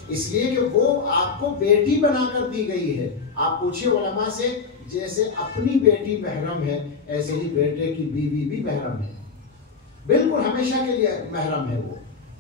اس لیے کہ وہ آپ کو بیٹی بنا کر دی گئی ہے. آپ پوچھیں علماء سے، جیسے اپنی بیٹی محرم ہے ایسے ہی بیٹے کی بیوی بھی محرم ہے، بالکل ہمیشہ کے لیے محرم ہے.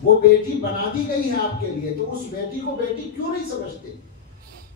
وہ بیٹی بنا دی گئی ہے آپ کے لیے، تو اس بیٹی کو بیٹی کیوں نہیں سمجھتے؟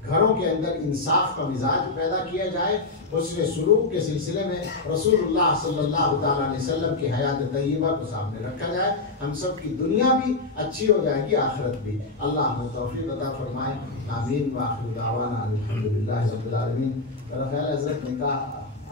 گھروں کے اندر انصاف کا مزاج پیدا کیا جائے. حسن سلوک کے سلسلے میں رسول اللہ صلی اللہ تعالیٰ علیہ وسلم کی حیات طیبہ کو سامنے رکھا جائے. ہم سب کی دنیا بھی اچھی ہو جائے گی، آخرت بھی. اللہ ہمیں توفیق عطا فرمائے. آمین. وآخر دعوانا الحمدللہ رب العالمین. میرا خیال حضرت نکاح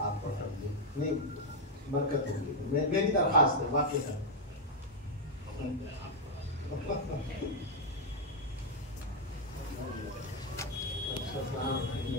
آپ پڑھ سکتے نہیں، برکت ہوگی. میری درخواست ہے واقعی ہے.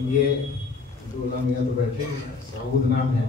یہ دولہا میاں تو بیٹھے ہیں، سعود نام ہے،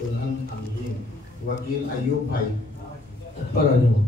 دلہن امین، وکیل ایوب بھائی پر آ جاؤ.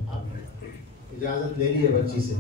اجازت لے لی ہے بچی سے.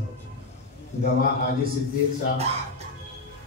گواہ حاجی صدیق صاحب،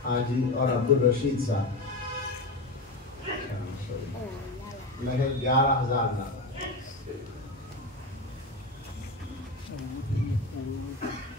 حاجی اور عبدالرشید صاحب. مہر 11,000 نام.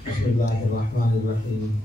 بسم اللہ الرحمن الرحیم.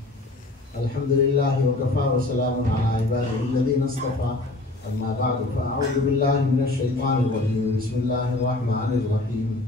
الحمدللہ وکفا وسلام علی عبادہ الذین اصطفیٰ. اما بعد فاعوذ باللہ من الشیطان الرجیم. بسم اللہ الرحمن الرحیم.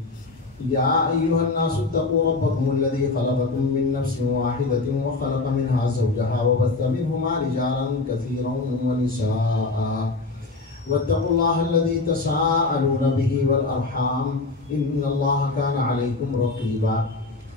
یا ایہا الناس اتقوا ربکم الذی خلقکم من نفس واحدۃ وخلق منها زوجها وبث منہما رجالا کثیرا ونساء واتقوا اللہ الذی تساءلون به والارحام ان اللہ کان علیکم رقیبا.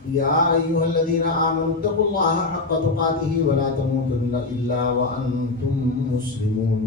یا ایھا الذین آمنوا اتقوا اللہ حق تقاته ولا تموتن الا وانتم مسلمون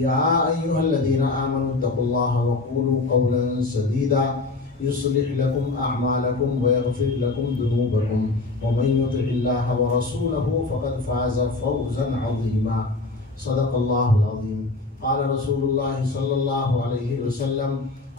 یا ایھا الذین آمنوا اتقوا اللہ وقولوا قولا سدیدا يصلح لكم أعمالكم ويغفر لكم ذنوبكم ومن يطع الله ورسوله فقد فاز فوزا عظيما صدق الله العظيم قال رسول الله صلى الله عليه وسلم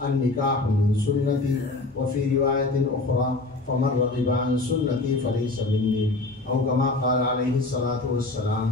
النكاح من سنتي وفي رواية أخرى فمن رغب عن سنتي فليس مني أو كما قال عليه الصلاة والسلام.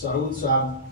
سعود صاحب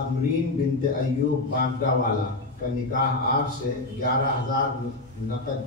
امرین بنت ایوب باگڑا والا کا نکاح آپ سے 11,000 نقد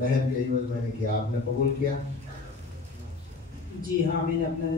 مہر کے عوض میں نے کیا. آپ نے قبول کیا؟ جی ہاں، میں نے اپنا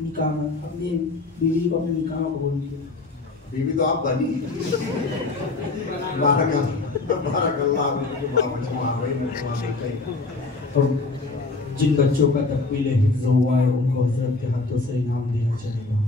نکاح اپنی بیوی کو اپنے نکاح میں قبول کیا. بیوی تو آپ بنی. بارک اللہ. اور جن بچوں کا تکمیل حفظ ہوا ہے ان کو حضرت کے ہاتھوں سے انعام دیا جائے گا.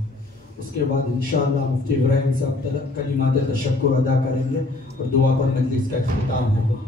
اس کے بعد انشاءاللہ مفتی ابراہیم صاحب کلمات تشکر ادا کریں گے اور دعا پر مجلس کا اختتام ہوگا.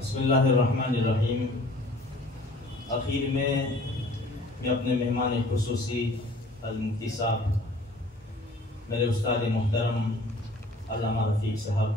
بسم اللہ الرحمن الرحیم. آخر میں اپنے مہمان خصوصی المفتی صاحب، میرے استاد محترم علامہ رفیق صاحب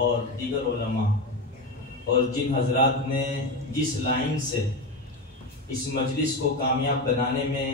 اور دیگر علماء اور جن حضرات نے جس لائن سے اس مجلس کو کامیاب بنانے میں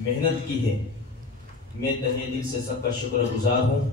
محنت کی ہے، میں تہہ دل سے سب کا شکر گزار ہوں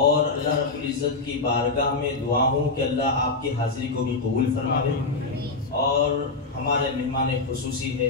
اور اللہ رب العزت کی بارگاہ میں دعا ہوں کہ اللہ آپ کی حاضری کو بھی قبول فرمائے. اور ہمارے مہمان خصوصی ہے،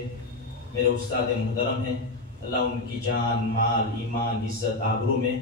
میرے استاد محترم ہیں، اللہ ان کی جان، مال، ایمان، عزت، آبرو میں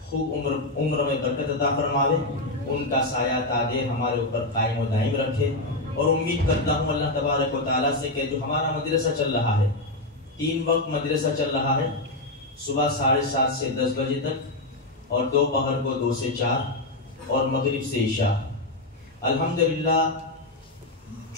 خوب عمر میں برکت عطا فرماوے، ان کا سایہ تاج ہمارے اوپر قائم و دائم رکھے. اور امید کرتا ہوں اللہ تبارک و تعالیٰ سے کہ جو ہمارا مدرسہ چل رہا ہے، 3 وقت مدرسہ چل رہا ہے، صبح 7:30 سے 10 بجے تک اور دوپہر کو 2 سے 4 اور مغرب سے عشاء. الحمدللہ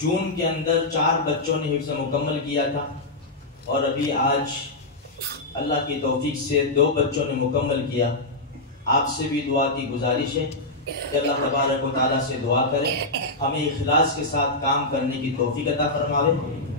جون کے اندر 4 بچوں نے حفظ مکمل کیا تھا اور ابھی آج اللہ کی توفیق سے 2 بچوں نے مکمل کیا. آپ سے بھی دعا کی گزارش ہے کہ اللہ تبارک و تعالیٰ سے دعا کریں ہمیں اخلاص کے ساتھ کام کرنے کی توفیق عطا فرماوے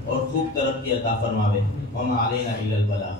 اور خوب ترقی عطا فرماوے. وما علینا الا البلاغ.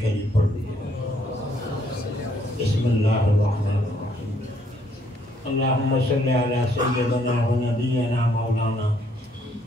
شریف پڑھ دیجیے. بسم اللہ الرحمن الرحیم. اللہم صلی علی سیدنا و نبینا مولانا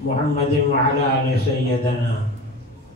محمد وعلی آل سیدنا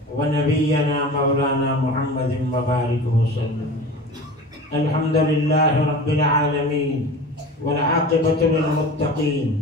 و نبینا مولانا محمد وبارک وسلم. الحمدللہ رب العالمین والعاقبۃ للمتقین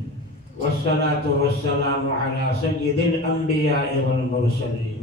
والصلاة والسلام علی سید الانبیاء والمرسلین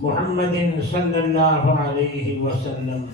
محمد صلی اللہ علیہ وسلم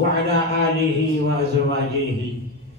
وعلى آلہ وازواجہ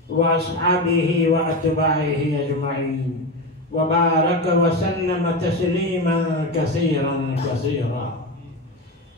واصحابہ واتباعہ اجمعین وبارک وسلم تسلیما کثیرا کثیرا.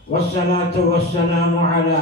والصلاة والسلام علی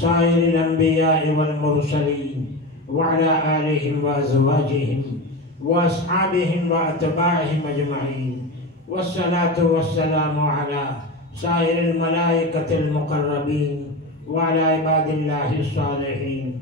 سائر الانبیاء والمرسلین وعلى آلہم وازواجہم واصحابہم واتباعہم اجمعین. والصلاة والسلام علی سائر الملائکۃ المقربین وعلى عباد اللہ الصالحین.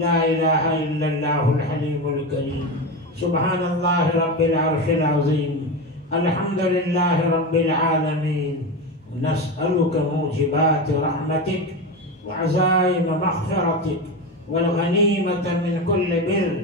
لا الہ الا اللہ الحلیم الکریم سبحان اللہ رب العرش العظیم الحمد للہ رب العالمین نسألك موجبات رحمتك وعزائم مغفرتك والغنیمة من كل بر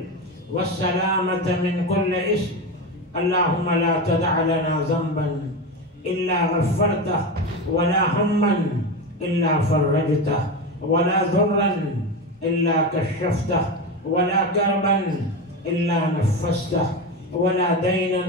والسلامة من كل اسم اللهم لا تدع لنا ذنبا إلا غفرته ولا هما إلا فرجته ولا ضرا إلا كشفته ولا كربا إلا نفسته ولا دينا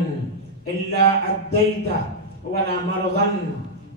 إلا أديته ولا مرضا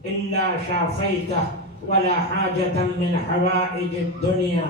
إلا شافيته ولا حاجة من حوائج الدنيا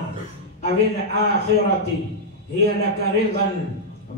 أو الآخرة هي لك رضا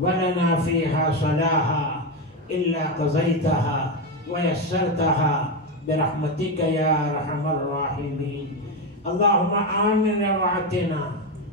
ولنا فيها صلاحا إلا قضيتها ويسرتها برحمتك يا أرحم الراحمين اللهم آمن روعتنا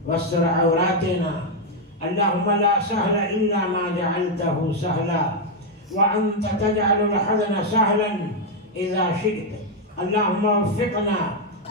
واستر عوراتنا اللهم لا سهل إلا ما جعلته سهلا وأنت تجعل الحزن سهلا إذا شئت اللهم وفقنا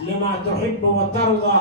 لما تحب وترضى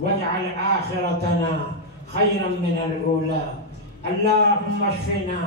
واجعل آخرتنا خيرا من الأولى اللهم اشفنا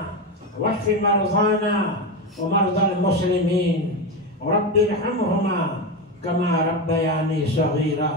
واشف مرضانا ومرضى المسلمين رب ارحمهما كما ربياني صغيرا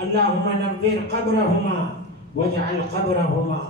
اللهم نور قبرهما واجعل قبرهما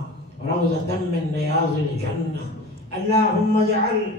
روضة من رياض الجنة اللهم اجعل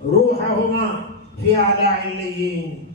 روحهما في أعلى عليين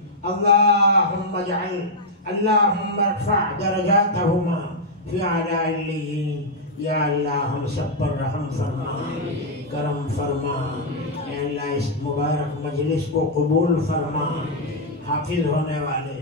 اللهم ارفع درجاتهما في أعلى عليين یا اللہ ہم سب پر رحم فرما کرم فرما اے اللہ اس مبارک مجلس کو قبول فرما حافظ ہونے والے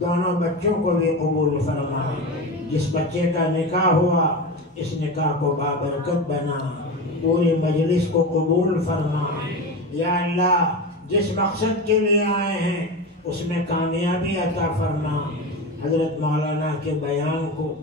دونوں بچوں کو بھی قبول فرما جس بچے کا نکاح ہوا اس نکاح کو بابرکت بنا پوری مجلس کو قبول فرما یا اللہ جس مقصد کے لیے آئے ہیں اس میں کامیابی عطا فرما حضرت مولانا کے بیان کو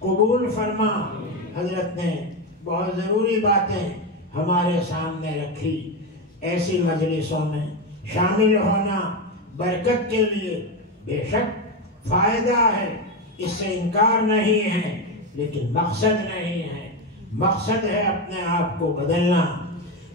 قبول فرما حضرت نے بہت ضروری باتیں ہمارے سامنے رکھی ایسی مجلسوں میں شامل ہونا برکت کے لیے بے شک فائدہ ہے اس سے انکار نہیں ہے لیکن مقصد نہیں ہے مقصد ہے اپنے آپ کو بدلنا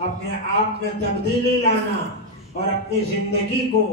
اپنے آپ میں تبدیلی لانا اور اپنی زندگی کو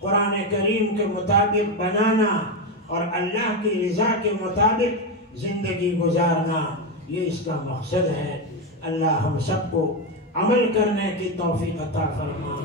قرآن کریم کے مطابق بنانا اور اللہ کی رضا کے مطابق زندگی گزارنا یہ اس کا مقصد ہے اللہ ہم سب کو عمل کرنے کی توفیق عطا فرما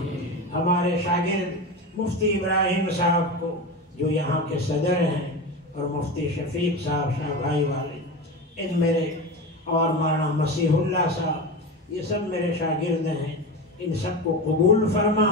ہمارے شاگرد مفتی ابراہیم صاحب کو جو یہاں کے صدر ہیں اور مفتی شفیق صاحب شاہ بھائی والے ان میرے اور مولانا مسیح اللہ صاحب یہ سب میرے شاگرد ہیں ان سب کو قبول فرما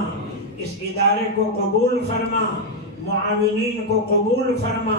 اس ادارے کو قبول فرما معاونین کو قبول فرما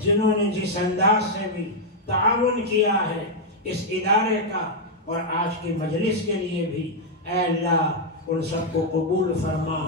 جنہوں نے جس انداز سے بھی تعاون کیا ہے اس ادارے کا اور آج کی مجلس کے لیے بھی اے اللہ ان سب کو قبول فرما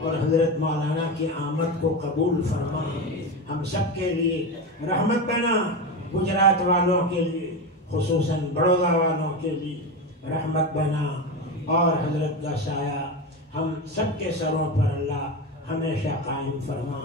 اور حضرت مولانا کی آمد کو قبول فرما ہم سب کے لیے رحمت بنا گجرات والوں کے لیے خصوصاً بڑودہ والوں کے لیے رحمت بنا اور حضرت کا سایہ ہم سب کے سروں پر اللہ ہمیشہ قائم فرما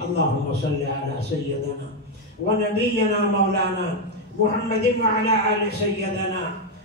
اللہم صلی علی سیدنا ونبینا مولانا محمد وعلى آل سيدنا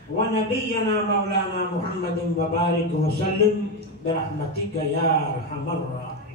ونبينا مولانا محمد وبارك وسلم برحمتك يا أرحم الراحمين